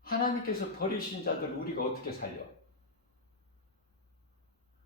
하나님께서 버리신 자들 우리가 어떻게 살려?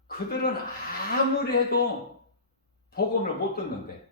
그들은 아무리 해도 복음을 못 듣는데.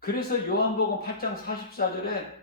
그래서 요한복음 8장 44절에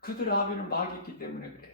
그들의 아비는 마귀 있기 때문에 그래.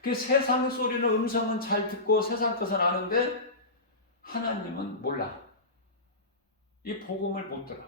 그 세상 소리는 음성은 잘 듣고 세상 것은 아는데 하나님은 몰라. 이 복음을 못 들어.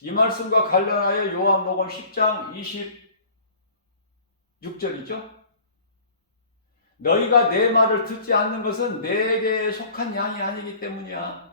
이 말씀과 관련하여 요한복음 10장 26절이죠. 너희가 내 말을 듣지 않는 것은 내게 속한 양이 아니기 때문이야.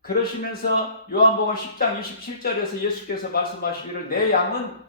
그러시면서 요한복음 10장 27절에서 예수께서 말씀하시기를 내 양은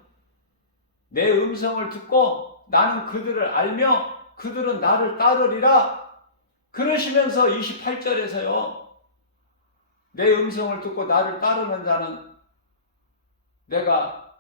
내 음성을 듣고 나는 그들을 알며 그들은 나를 따르리라. 그러시면서 28절에서요. 내 음성을 듣고 나를 따르는 자는 내가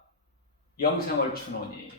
영생을 주노니.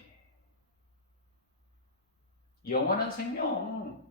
영원한 생명.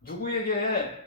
누구에게?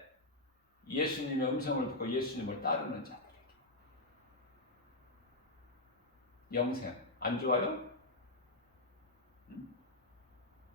예수님의 음성을 듣고 예수님을 따르는 자들에게. 영생. 안 좋아요?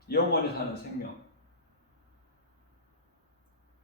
영원히 사는 생명.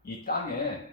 이 땅에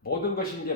모든 것이 이제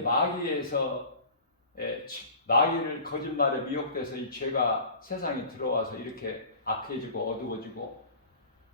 마귀를 거짓말에 미혹돼서 이 죄가 세상에 들어와서 이렇게 악해지고 어두워지고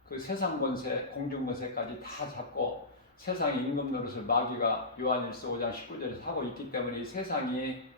그 세상 권세, 공중 권세까지 다 잡고 세상의 임금 노릇을 마귀가 요한일서 5장 19절에서 하고 있기 때문에 이 세상이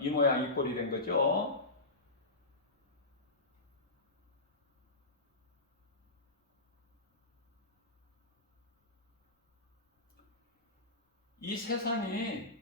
이 모양 이 꼴이 된 거죠. 이 세상이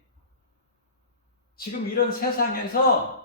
지금 이런 세상에서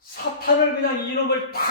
사탄을 그냥 이놈을 딱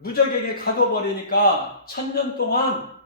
무적에게 가둬버리니까 1000년 동안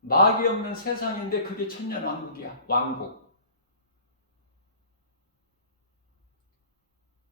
마귀 없는 세상인데 그게 천년왕국이야. 왕국.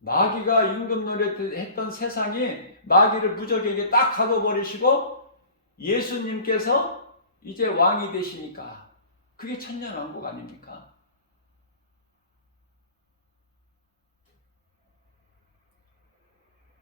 마귀가 임금 노릇했던 세상이 마귀를 무적에게 딱 가둬버리시고 예수님께서 이제 왕이 되시니까 그게 천년왕국 아닙니까?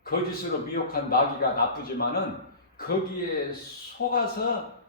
거짓으로 미혹한 마귀가 나쁘지만은 거기에 속아서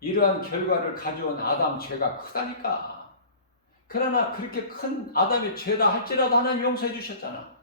이러한 결과를 가져온 아담 죄가 크다니까. 그러나 그렇게 큰 아담의 죄다 할지라도 하나님 용서해 주셨잖아.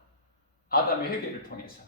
아담의 회개를 통해서.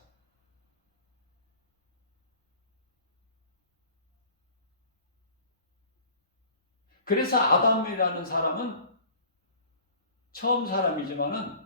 그래서 아담이라는 사람은 처음 사람이지만은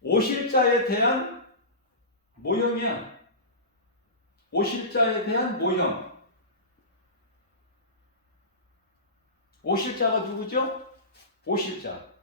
오실 자에 대한 모형이야. 오실 자에 대한 모형. 오실 자가 누구죠? 오실 자.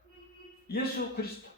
예수 그리스도.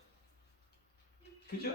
그죠?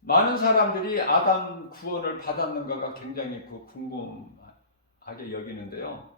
많은 사람들이 아담 구원을 받았는가가 굉장히 궁금하게 여기는데요.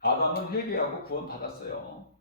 아담은 회개하고 구원 받았어요.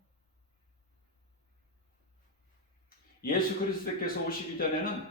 예수 그리스도께서 오시기 전에는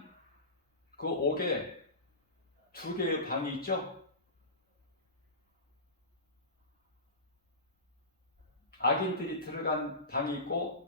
그 옥에 2개의 방이 있죠. 악인들이 들어간 방이 있고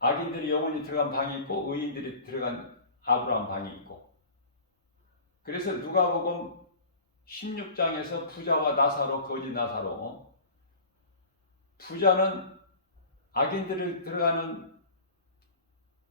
악인들이 영원히 들어간 방이 있고 의인들이 들어간 아브라함 방이 있고. 그래서 누가복음 16장에서 부자와 나사로, 거지 나사로, 부자는 악인들이 들어가는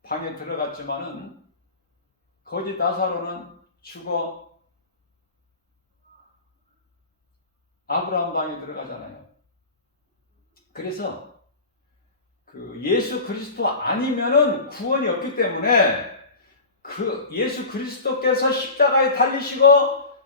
방에 들어갔지만은 거지 나사로는 죽어 아브라함 방에 들어가잖아요. 그래서 그 예수 그리스도 아니면은 구원이 없기 때문에 그 예수 그리스도께서 십자가에 달리시고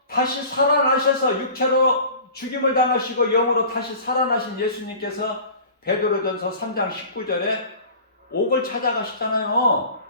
다시 살아나셔서 육체로 죽임을 당하시고 영으로 다시 살아나신 예수님께서 베드로전서 3장 19절에 옥을 찾아가시잖아요.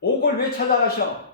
옥을 왜 찾아가셔?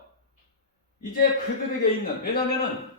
이제 그들에게 있는, 왜냐면은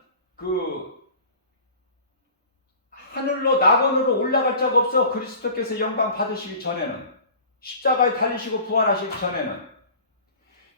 하늘로 낙원으로 올라갈 자가 없어. 그리스도께서 영광 받으시기 전에는, 십자가에 달리시고 부활하시기 전에는.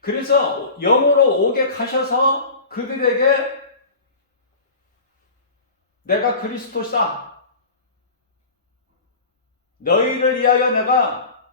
그래서 영으로 오게 가셔서 그들에게 내가 그리스도사, 너희를 위하여 내가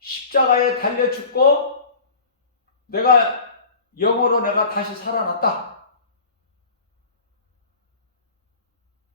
십자가에 달려 죽고 내가 영으로 내가 다시 살아났다.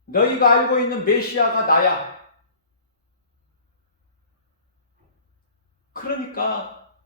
너희가 알고 있는 메시아가 나야. 그러니까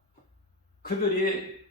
그들이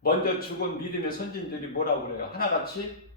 먼저 죽은 믿음의 선진들이 뭐라고 그래요? 하나같이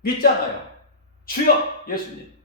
믿잖아요. 주여 예수님.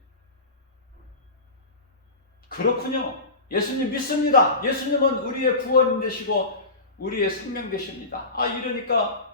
그렇군요. 예수님 믿습니다. 예수님은 우리의 구원 되시고 우리의 생명 되십니다. 이러니까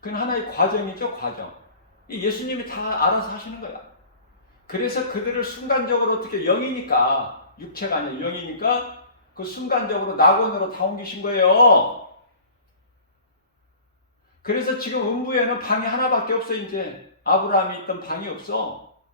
그건 하나의 과정이죠. 과정. 예수님이 다 알아서 하시는 거야. 그래서 그들을 순간적으로 어떻게, 영이니까, 육체가 아니라 영이니까 그 순간적으로 낙원으로 다 옮기신 거예요. 그래서 지금 음부에는 방이 하나밖에 없어. 이제 아브라함이 있던 방이 없어.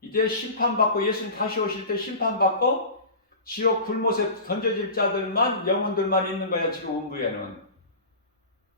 이제 심판받고, 예수님 다시 오실 때 심판받고 지옥 불못에 던져질 자들만, 영혼들만 있는 거야. 지금 음부에는.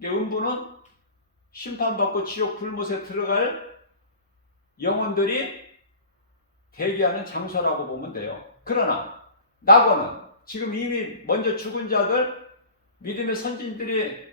음부는 심판받고 지옥 불못에 들어갈 영혼들이 대기하는 장소라고 보면 돼요. 그러나 낙원은 지금 이미 먼저 죽은 자들, 믿음의 선진들이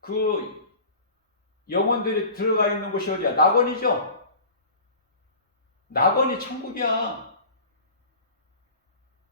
그 영혼들이 들어가 있는 곳이 어디야? 낙원이죠. 낙원이 천국이야.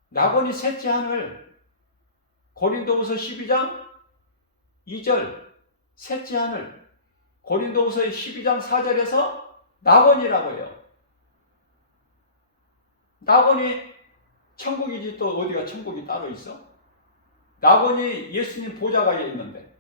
낙원이 셋째 하늘. 고린도후서 12장 2절 셋째 하늘. 고린도후서 12장 4절에서 낙원이라고 해요. 낙원이 천국이지 또 어디가 천국이 따로 있어? 낙원이 예수님 보좌가 있는데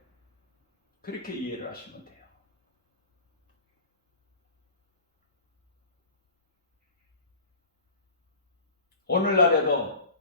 그렇게 이해를 하시면 돼요. 오늘날에도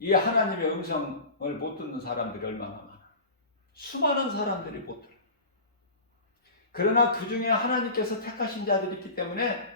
이 하나님의 음성을 못 듣는 사람들이 얼마나 많아. 수많은 사람들이 못 들어. 그러나 그 중에 하나님께서 택하신 자들이 있기 때문에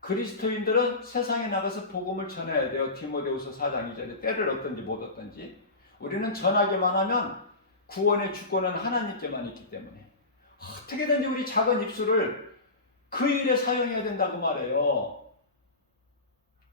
그리스도인들은 세상에 나가서 복음을 전해야 돼요. 디모데후서 4장 2절에 때를 얻든지 못 얻든지 우리는 전하기만 하면 구원의 주권은 하나님께만 있기 때문에 어떻게든지 우리 작은 입술을 그 일에 사용해야 된다고 말해요.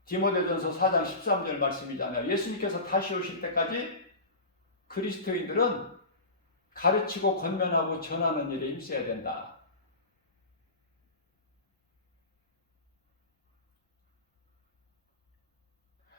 디모데전서 4장 13절 말씀이잖아요. 예수님께서 다시 오실 때까지 그리스도인들은 가르치고 권면하고 전하는 일에 힘써야 된다.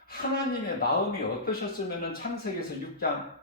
하나님의 마음이 어떠셨으면 창세기에서 6장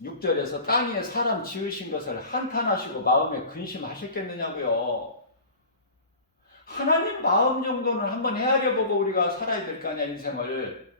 6절에서 땅 위에 사람 지으신 것을 한탄하시고 마음에 근심하셨겠느냐고요. 하나님 마음 정도는 한번 헤아려보고 우리가 살아야 될 거 아니야, 인생을.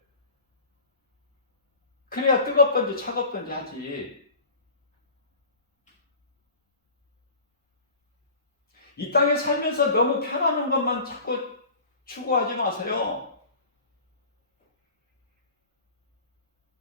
그래야 뜨겁든지 차갑든지 하지. 이 땅에 살면서 너무 편안한 것만 자꾸 추구하지 마세요.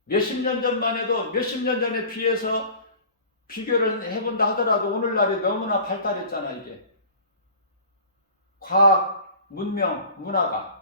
몇십 년 전만 해도 몇십 년 전에 비해서 비교를 해본다 하더라도 오늘날이 너무나 발달했잖아. 이게 과학, 문명, 문화가.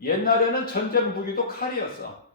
옛날에는 전쟁 무기도 칼이었어.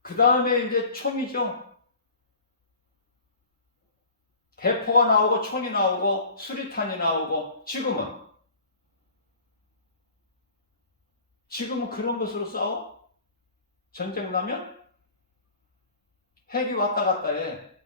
그 다음에 이제 총이죠. 대포가 나오고 총이 나오고 수리탄이 나오고 지금은 그런 것으로 싸워? 전쟁 나면? 핵이 왔다 갔다 해.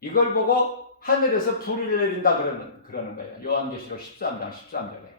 이걸 보고 하늘에서 불을 내린다 그러는 거예요. 요한계시록 13장 13절에.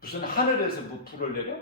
무슨 하늘에서 불을 내려?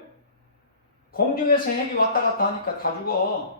공중에서 핵이 왔다 갔다 하니까 다 죽어.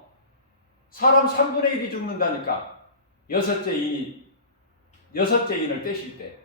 사람 3분의 1이 죽는다니까. 여섯째 인을 떼실 때.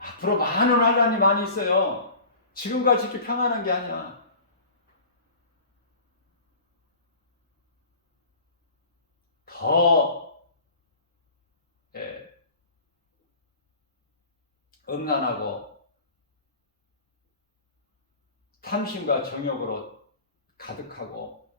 앞으로 많은 환란이 많이 있어요. 지금같이 이렇게 평안한 게 아니야. 더 음란하고 탐심과 정욕으로 가득하고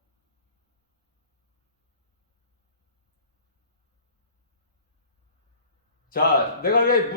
자, 내가 왜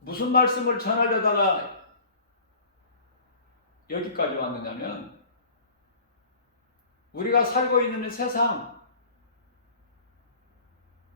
무슨 말씀을 전하려다가 여기까지 왔느냐면 우리가 살고 있는 세상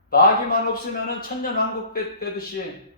마귀만 없으면 천년왕국 되듯이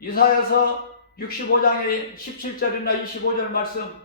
이사야서 65장의 17절이나 25절 말씀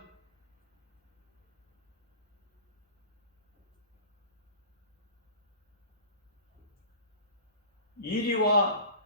이리와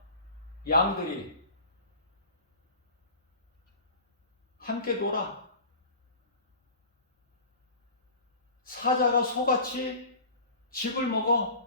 양들이 함께 놀아 사자가 소같이 짚을 먹어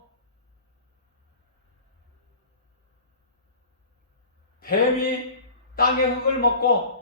뱀이 땅의 흙을 먹고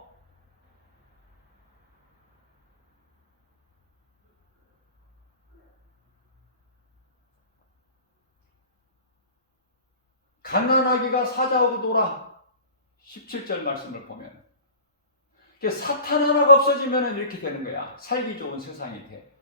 갓난아기가 사자하고 놀아 17절 말씀을 보면 사탄 하나가 없어지면 이렇게 되는 거야. 살기 좋은 세상이 돼.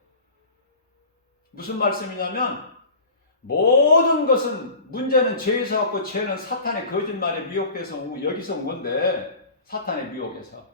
무슨 말씀이냐면 모든 것은 문제는 죄에서 왔고 죄는 사탄의 거짓말에 미혹돼서 여기서 온 건데 사탄의 미혹에서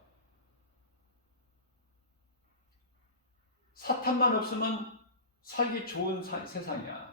사탄만 없으면 살기 좋은 세상이야.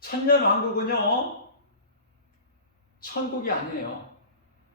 천년왕국은요 천국이 아니에요.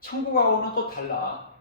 천국하고는 또 달라.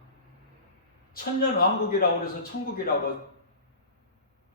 천년왕국이라고 해서 천국이라고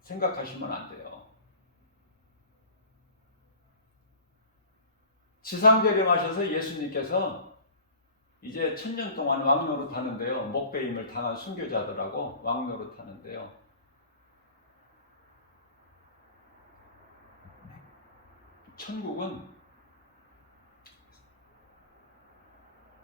생각하시면 안 돼요. 지상재림하셔서 예수님께서 이제 천년 동안 왕노릇 하는데요. 목배임을 당한 순교자들하고 왕노릇 하는데요. 천국은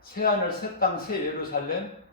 새하늘 새 땅 새 예루살렘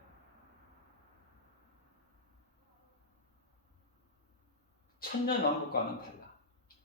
천년 왕국과는 달라.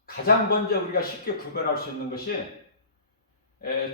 가장 먼저 우리가 쉽게 구별할 수 있는 것이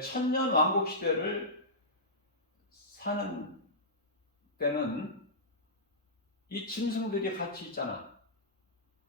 천년 왕국 시대를 사는 때는 이 짐승들이 같이 있잖아.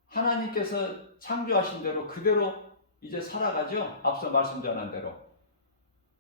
하나님께서 창조하신 대로 그대로 이제 살아가죠. 앞서 말씀 전한 대로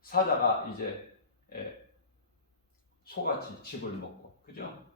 사자가 이제 소같이 짚을 먹고 그죠?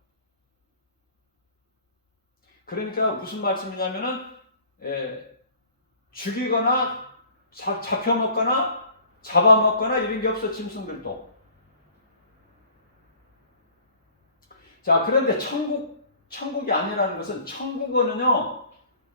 그러니까 무슨 말씀이냐면은 죽이거나 잡혀먹거나 잡아먹거나 이런 게 없어. 짐승들도. 자, 그런데 천국이 아니라는 것은 천국은요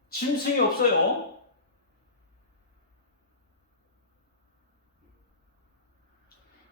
짐승이 없어요.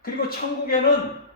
그리고 천국에는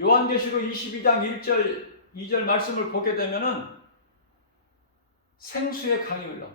요한계시록 22장 1절 2절 말씀을 보게 되면은 생수의 강이 흘러.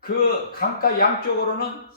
그 강가 양쪽으로는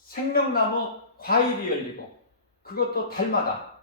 생명나무 과일이 열리고 그것도 달마다.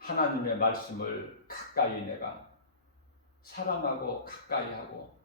하나님의 말씀을 가까이 내가 사랑하고 가까이 하고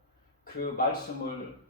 그 말씀을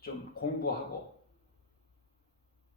좀 공부하고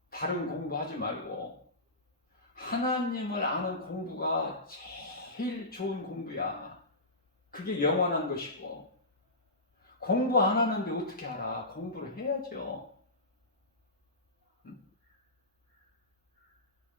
다른 공부하지 말고 하나님을 아는 공부가 제일 좋은 공부야. 그게 영원한 것이고 공부 안 하는데 어떻게 알아? 공부를 해야죠.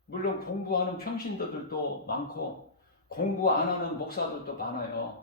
물론 공부하는 평신도들도 많고 공부 안 하는 목사들도 많아요.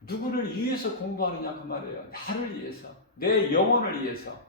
누구를 위해서 공부하느냐 그 말이에요. 나를 위해서, 내 영혼을 위해서,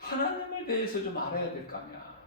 하나님을 대해서 좀 알아야 될 거 아니야.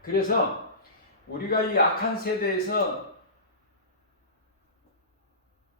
그래서 우리가 이 악한 세대에서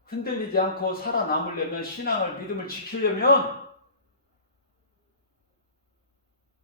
흔들리지 않고 살아남으려면 신앙을 믿음을 지키려면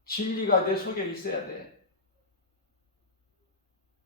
진리가 내 속에 있어야 돼.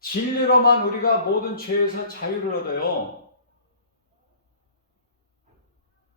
진리로만 우리가 모든 죄에서 자유를 얻어요.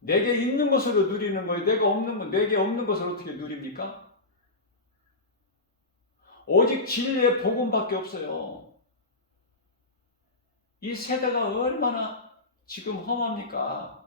내게 있는 것으로 누리는 거예요. 내게 없는 것을 어떻게 누립니까? 오직 진리의 복음밖에 없어요. 이 세대가 얼마나 지금 험합니까?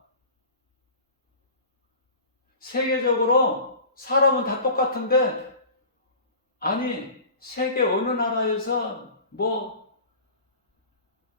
세계적으로 사람은 다 똑같은데, 아니 세계 어느 나라에서 뭐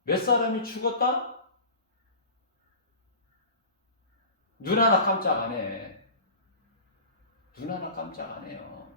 몇 사람이 죽었다? 눈 하나 깜짝 안 해. 눈 하나 깜짝 안 해요.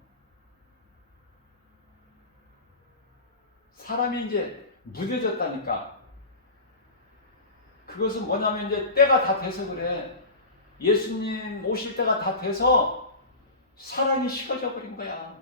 사람이 이제 무뎌졌다니까. 그것은 뭐냐면 이제 때가 다 돼서 그래. 예수님 오실 때가 다 돼서 사랑이 식어져 버린 거야.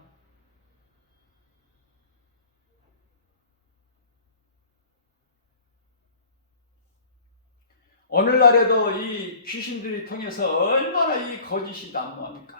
오늘날에도 이 귀신들이 통해서 얼마나 이 거짓이 난무합니까?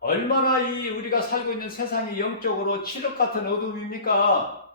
얼마나 이 우리가 살고 있는 세상이 영적으로 칠흑 같은 어둠입니까?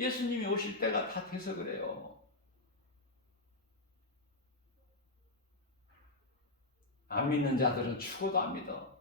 예수님이 오실 때가 다 돼서 그래요. 안 믿는 자들은 죽어도 안 믿어.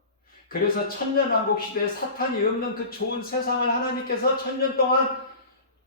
그래서 천년왕국 시대에 사탄이 없는 그 좋은 세상을 하나님께서 천년 동안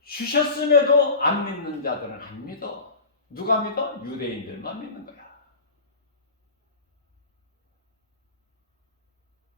주셨음에도 안 믿는 자들은 안 믿어. 누가 믿어? 유대인들만 믿는 거야.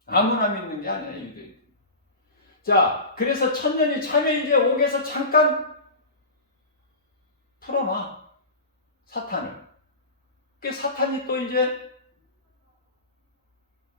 아무나 믿는 게 아니야, 유대인. 자, 그래서 천년이 차면 이제 옥에서 잠깐 풀어놔. 사탄을. 그 사탄이 또 이제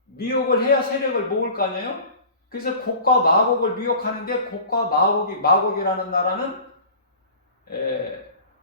미혹을 해야 세력을 모을 거 아니에요? 그래서 곡과 마곡을 미혹하는데, 곡과 마곡이라는 나라는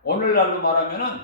오늘날로 말하면은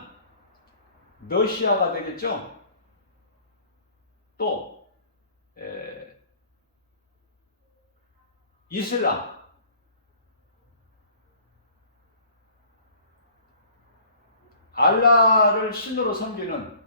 러시아가 되겠죠. 또 이슬람, 알라를 신으로 섬기는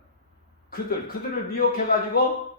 그들을 미혹해가지고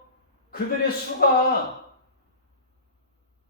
그들의 수가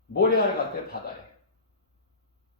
모래알 같대, 바다에.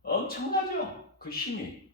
엄청나죠? 그 힘이.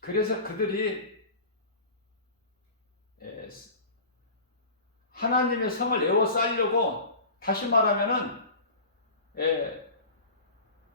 그래서 그들이 하나님의 성을 에워싸려고, 다시 말하면은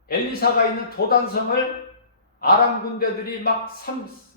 엘리사가 있는 도단성을 아람 군대들이 막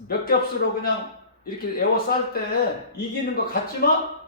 몇 겹수로 그냥 이렇게 에워쌀 때 이기는 것 같지만,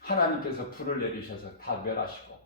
하나님께서 불을 내리셔서 다 멸하시고,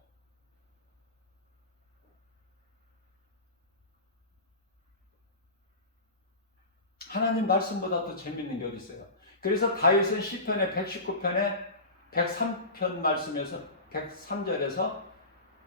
하나님 말씀보다 더 재밌는 게 어디 있어요? 그래서 다윗은 시편의 119편에 103편 말씀에서 103절에서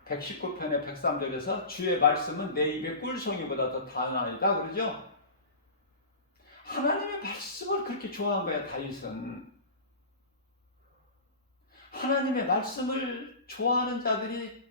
119편의 103절에서 주의 말씀은 내 입의 꿀송이보다 더 단하니다 그러죠? 하나님의 말씀을 그렇게 좋아한 거야, 다윗은. 하나님의 말씀을 좋아하는 자들이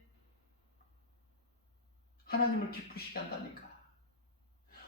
하나님을 기쁘시게 한다니까.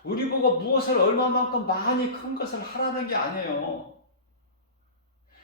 우리 보고 무엇을 얼마만큼 많이 큰 것을 하라는 게 아니에요.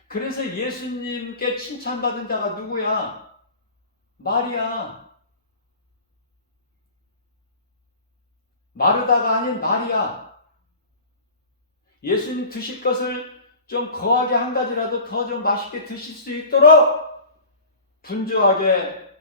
그래서 예수님께 칭찬받은 자가 누구야? 마리아. 마르다가 아닌 마리아. 예수님 드실 것을 좀 거하게 한 가지라도 더 좀 맛있게 드실 수 있도록 분주하게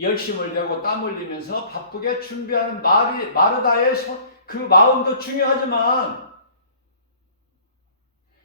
열심을 내고 땀 흘리면서 바쁘게 준비하는 마르다의 그 마음도 중요하지만,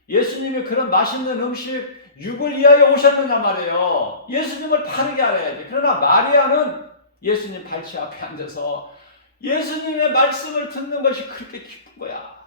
예수님이 그런 맛있는 음식 육을 위하여 오셨느냐 말이에요. 예수님을 바르게 알아야지. 그러나 마리아는 예수님 발치 앞에 앉아서 예수님의 말씀을 듣는 것이 그렇게 기쁜 거야.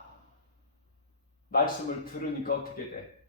말씀을 들으니까 어떻게 돼?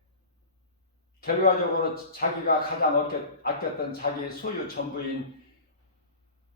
결과적으로 자기가 가장 아꼈던 자기 소유 전부인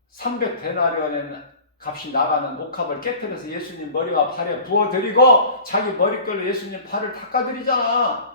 300데나리온의 값이 나가는 옥합을 깨뜨려서 예수님 머리와 발에 부어드리고 자기 머릿결로 예수님 발을 닦아드리잖아.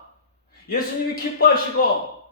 예수님이 기뻐하시고,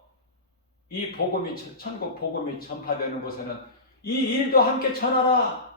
이 복음이, 천국 복음이 전파되는 곳에는 이 일도 함께 전하라.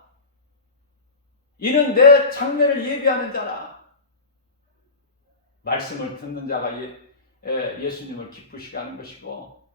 이는 내 장래를 예비하는 자라. 말씀을 듣는 자가 예수님을 기쁘시게 하는 것이고,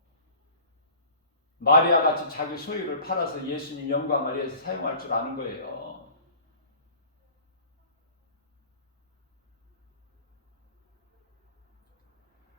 마리아 같이 자기 소유를 팔아서 예수님 영광을 위해서 사용할 줄 아는 거예요.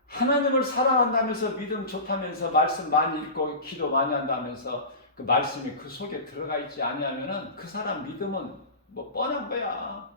하나님을 사랑한다면서 믿음 좋다면서 말씀 많이 읽고 기도 많이 한다면서 그 말씀이 그 속에 들어가 있지 아니하면은 그 사람 믿음은 뭐 뻔한 거야.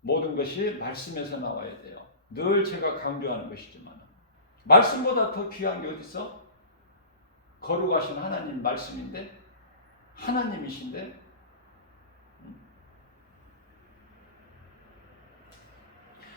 모든 것이 말씀에서 나와야 돼요. 늘 제가 강조하는 것이지만 말씀보다 더 귀한 게 어디 있어? 거룩하신 하나님 말씀인데, 하나님이신데,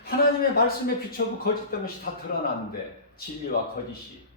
하나님의 말씀에 비춰도 거짓된 것이 다 드러나는데, 진리와 거짓이.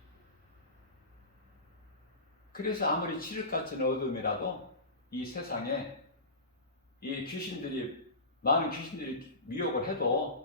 그래서 아무리 칠흑 같은 어둠이라도 이 세상에 이 귀신들이, 많은 귀신들이 미혹을 해도,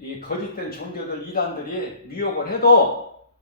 이 거짓된 종교들 이단들이 미혹을 해도,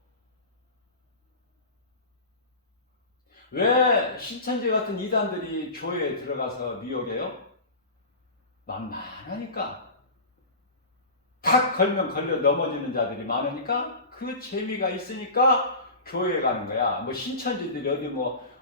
왜 신천지 같은 이단들이 교회에 들어가서 미혹해요? 만만하니까. 탁 걸면 걸려 넘어지는 자들이 많으니까 그 재미가 있으니까 교회에 가는 거야. 뭐 신천지들이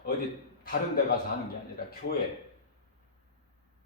어디 다른 데 가서 하는 게 아니라 교회.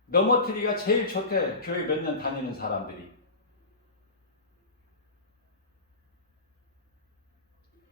넘어뜨리기가 제일 좋대. 교회 몇 년 다니는 사람들이.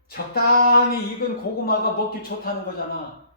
적당히 익은 고구마가 먹기 좋다는 거잖아.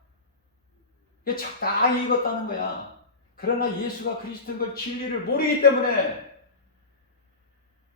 이게 적당히 익었다는 거야. 그러나 예수가 그리스도인 걸 진리를 모르기 때문에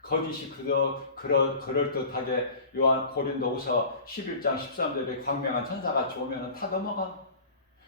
거짓이 그럴듯하게 요한 고린도후서 11장 13절에 광명한 천사같이 오면 다 넘어가.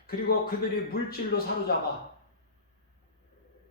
그리고 그들이 물질로 사로잡아.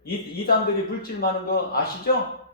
이단들이 물질 많은 거 아시죠?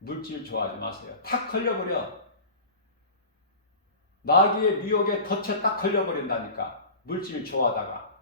물질 좋아하지 마세요. 탁 걸려버려. 마귀의 미혹에 덫에 딱 걸려버린다니까. 물질 좋아하다가.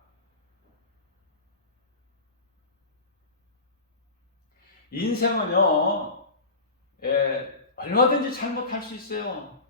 인생은요, 얼마든지 잘못할 수 있어요.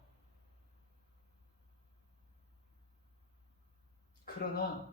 그러나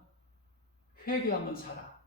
회개하면 살아.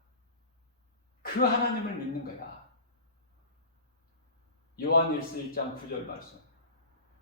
그 하나님을 믿는 거야. 요한일서 1장 9절 말씀.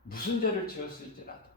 무슨 죄를 지었을지라도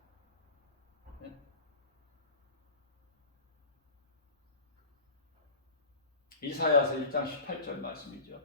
이사야서 1장 18절 말씀이죠.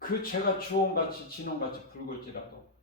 그 죄가 주홍같이 진홍같이 붉을지라도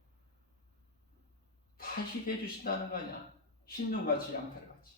다 희게 해주신다는 거 아니야. 흰눈같이 양털같이.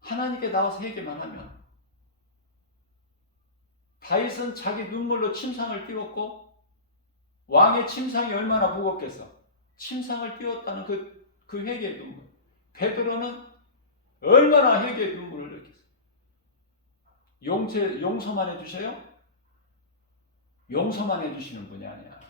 하나님께 나와서 회개만 하면. 다윗은 자기 눈물로 침상을 띄웠고 왕의 침상이 얼마나 무겁겠어. 침상을 띄웠다는 그 회개의 눈물. 베드로는 얼마나 회개의 눈물을 흘렸겠어. 용서만 해주세요? 용서만 해주시는 분이 아니야.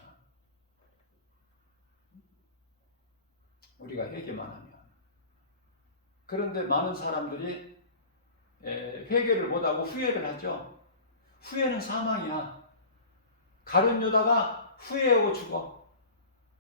우리가 회개만 하면. 그런데 많은 사람들이 회개를 못하고 후회를 하죠. 후회는 사망이야. 가룟 유다가 후회하고 죽어.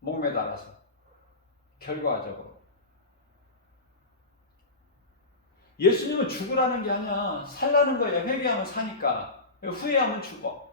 목매달아서. 결과적으로. 예수님은 죽으라는 게 아니야. 살라는 거야. 회개하면 사니까. 후회하면 죽어.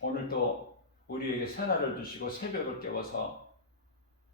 오늘도 우리에게 새날을 주시고 새벽을 깨워서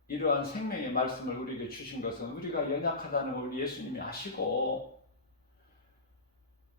이러한 생명의 말씀을 우리에게 주신 것은 우리가 연약하다는 걸 우리 예수님이 아시고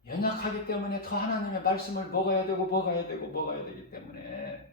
연약하기 때문에 더 하나님의 말씀을 먹어야 되기 때문에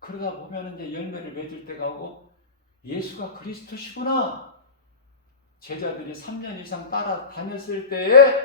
그러다 보면 이제 열매를 맺을 때가 오고 예수가 그리스도시구나. 제자들이 3년 이상 따라다녔을 때에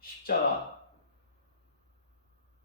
십자가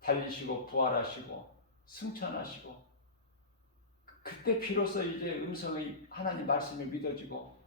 달리시고 부활하시고 승천하시고 그때 비로소 이제 음성의 하나님 말씀이 믿어지고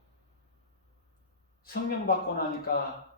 성령 받고 나니까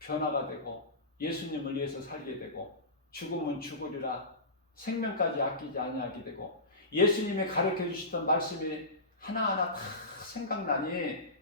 변화가 되고 예수님을 위해서 살게 되고 죽으면 죽으리라 생명까지 아끼지 아니하게 되고 예수님이 가르쳐 주시던 말씀이 하나하나 다 생각나니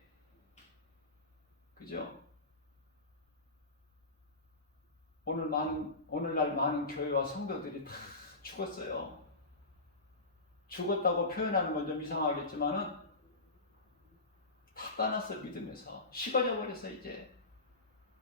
그죠? 오늘날 많은 교회와 성도들이 다 죽었어요. 죽었다고 표현하는 건 좀 이상하겠지만은 다 떠났어. 믿음에서 식어져 버렸어. 이제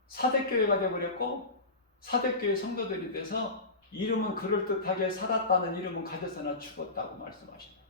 사대교회가 되어버렸고 사대교회 성도들이 돼서 이름은 그럴듯하게 살았다는 이름은 가졌으나 죽었다고 말씀하십니다.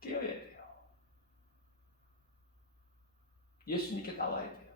깨어야 돼요. 예수님께 나와야 돼요.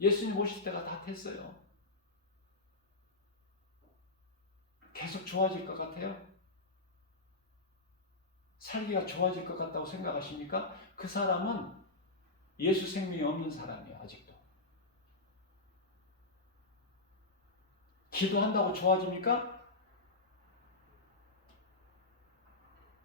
예수님 오실 때가 다 됐어요. 계속 좋아질 것 같아요? 살기가 좋아질 것 같다고 생각하십니까? 그 사람은 예수 생명이 없는 사람이에요. 아직도. 기도한다고 좋아집니까?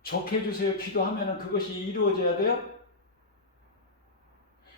좋게 해주세요. 기도하면 그것이 이루어져야 돼요?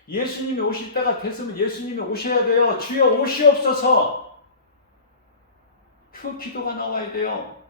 예수님이 오실 때가 됐으면 예수님이 오셔야 돼요. 주여 오시옵소서. 그 기도가 나와야 돼요.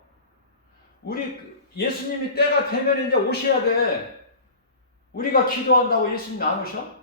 우리 예수님이 때가 되면 이제 오셔야 돼. 우리가 기도한다고 예수님이 안 오셔?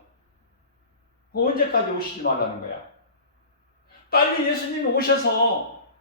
언제까지 오시지 말라는 거야? 빨리 예수님이 오셔서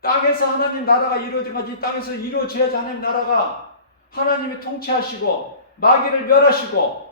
땅에서 하나님 나라가 이루어져야지. 이 땅에서 이루어져야지 하나님 나라가 하나님이 통치하시고 마귀를 멸하시고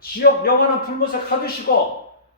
지옥 영원한 불못에 가두시고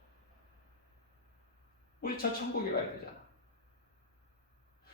우리 저 천국에 가야 되잖아.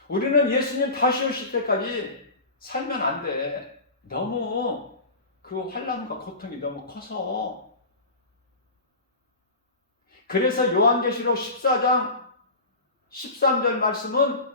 우리는 예수님 다시 오실 때까지 살면 안 돼. 너무 그 환난과 고통이 너무 커서. 그래서 요한계시록 14장 13절 말씀은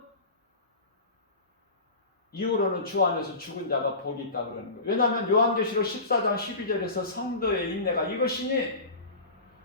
이후로는 주 안에서 죽은 자가 복이 있다고 그러는 거예요. 왜냐하면 요한계시록 14장 12절에서 성도의 인내가 이것이니,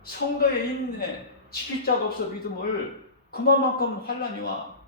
성도의 인내, 지킬 자가 없어 믿음을, 그만큼 환난이 와.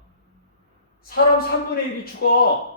사람 3분의 1이 죽어.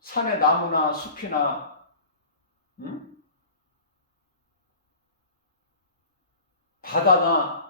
산의 나무나 숲이나 바다나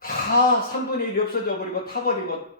다 3분의 1이 없어져 버리고 타버리고,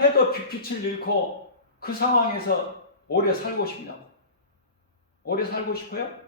해도 빛을 잃고 그 상황에서 오래 살고 싶냐고. 오래 살고 싶어요?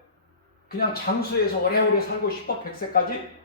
그냥 장수에서 오래오래 살고 싶어? 100세까지?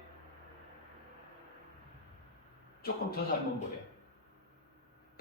조금 더 살면 뭐예요?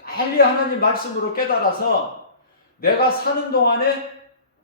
빨리 하나님 말씀으로 깨달아서 내가 사는 동안에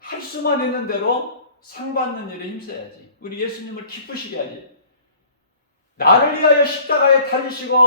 할 수만 있는 대로 상 받는 일에 힘써야지. 우리 예수님을 기쁘시게 해야지. 나를 위하여 십자가에 달리시고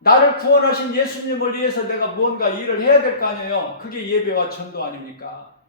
나를 구원하신 예수님을 위해서 내가 무언가 일을 해야 될 거 아니에요. 그게 예배와 전도 아닙니까?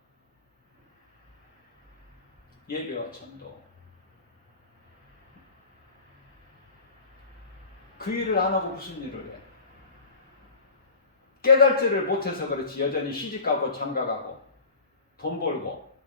예배와 전도. 그 일을 안 하고 무슨 일을 해? 깨달지를 못해서 그렇지. 여전히 시집가고 장가가고 돈 벌고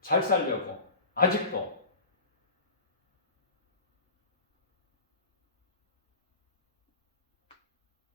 잘 살려고 아직도.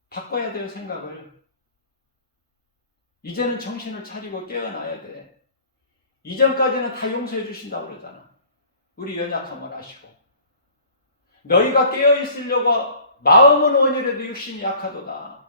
바꿔야 돼요, 생각을. 이제는 정신을 차리고 깨어나야 돼. 이전까지는 다 용서해 주신다고 그러잖아. 우리 연약함을 아시고. 너희가 깨어있으려고 마음은 원이라도 육신이 약하도다.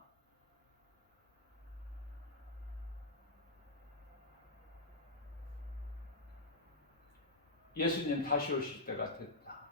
예수님 다시 오실 때가 됐다.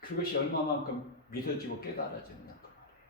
그것이 얼마만큼 믿어지고 깨달아지느냐 그 말이에요.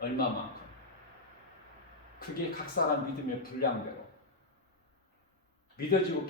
얼마만큼. 그게 각 사람 믿음의 분량대로. 믿어지고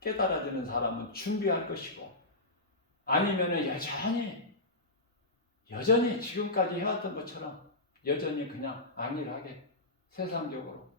깨달아지는 사람은 준비할 것이고, 아니면은 여전히 지금까지 해왔던 것처럼 여전히 그냥 안일하게 세상적으로.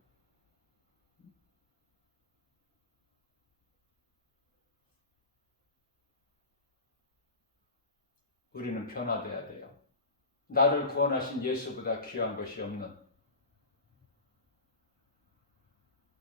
우리는 변화돼야 돼요. 나를 구원하신 예수보다 귀한 것이 없는,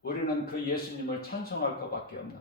우리는 그 예수님을 찬송할 것밖에 없는,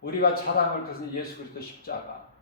우리가 자랑할 것은 예수 그리스도 십자가,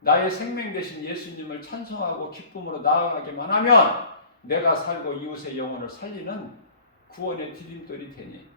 나의 생명 되신 예수님을 찬송하고 기쁨으로 나아가기만 하면 내가 살고 이웃의 영혼을 살리는 구원의 디딤돌이 되니,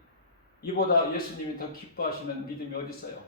이보다 예수님이 더 기뻐하시는 믿음이 어디 있어요?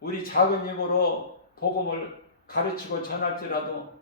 우리 작은 힘으로 복음을 가르치고 전할지라도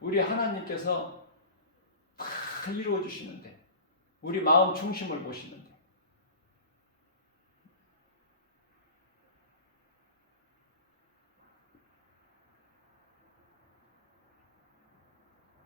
우리 하나님께서 다 이루어 주시는데, 우리 마음 중심을 보시는데,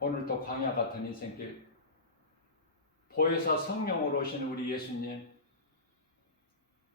오늘도 광야 같은 인생길 보혜사 성령으로 오신 우리 예수님,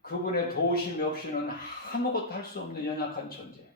그분의 도우심이 없이는 아무것도 할 수 없는 연약한 존재.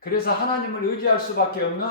그래서 하나님을 의지할 수밖에 없는,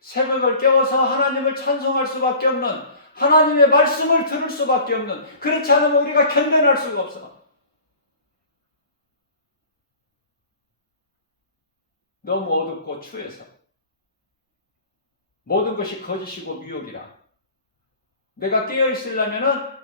새벽을 깨워서 하나님을 찬송할 수밖에 없는, 하나님의 말씀을 들을 수밖에 없는, 그렇지 않으면 우리가 견뎌낼 수가 없어. 너무 어둡고 추해서 모든 것이 거짓이고 미혹이라. 내가 깨어 있으려면은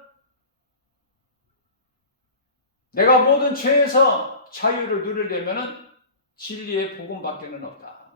내가 모든 죄에서 자유를 누리려면은 진리의 복음밖에는 없다.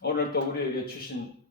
오늘도 우리에게 주신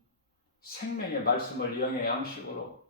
생명의 말씀을 영의 양식으로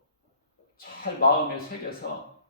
잘 마음에 새겨서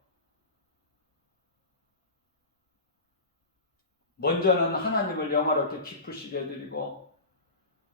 먼저는 하나님을 영화롭게 기쁘시게 해드리고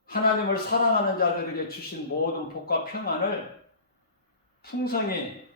하나님을 사랑하는 자들에게 주신 모든 복과 평안을 풍성히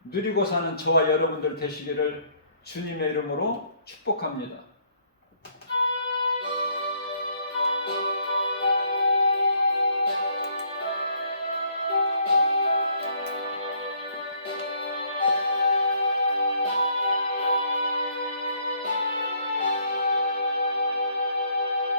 누리고 사는 저와 여러분들 되시기를 주님의 이름으로 축복합니다.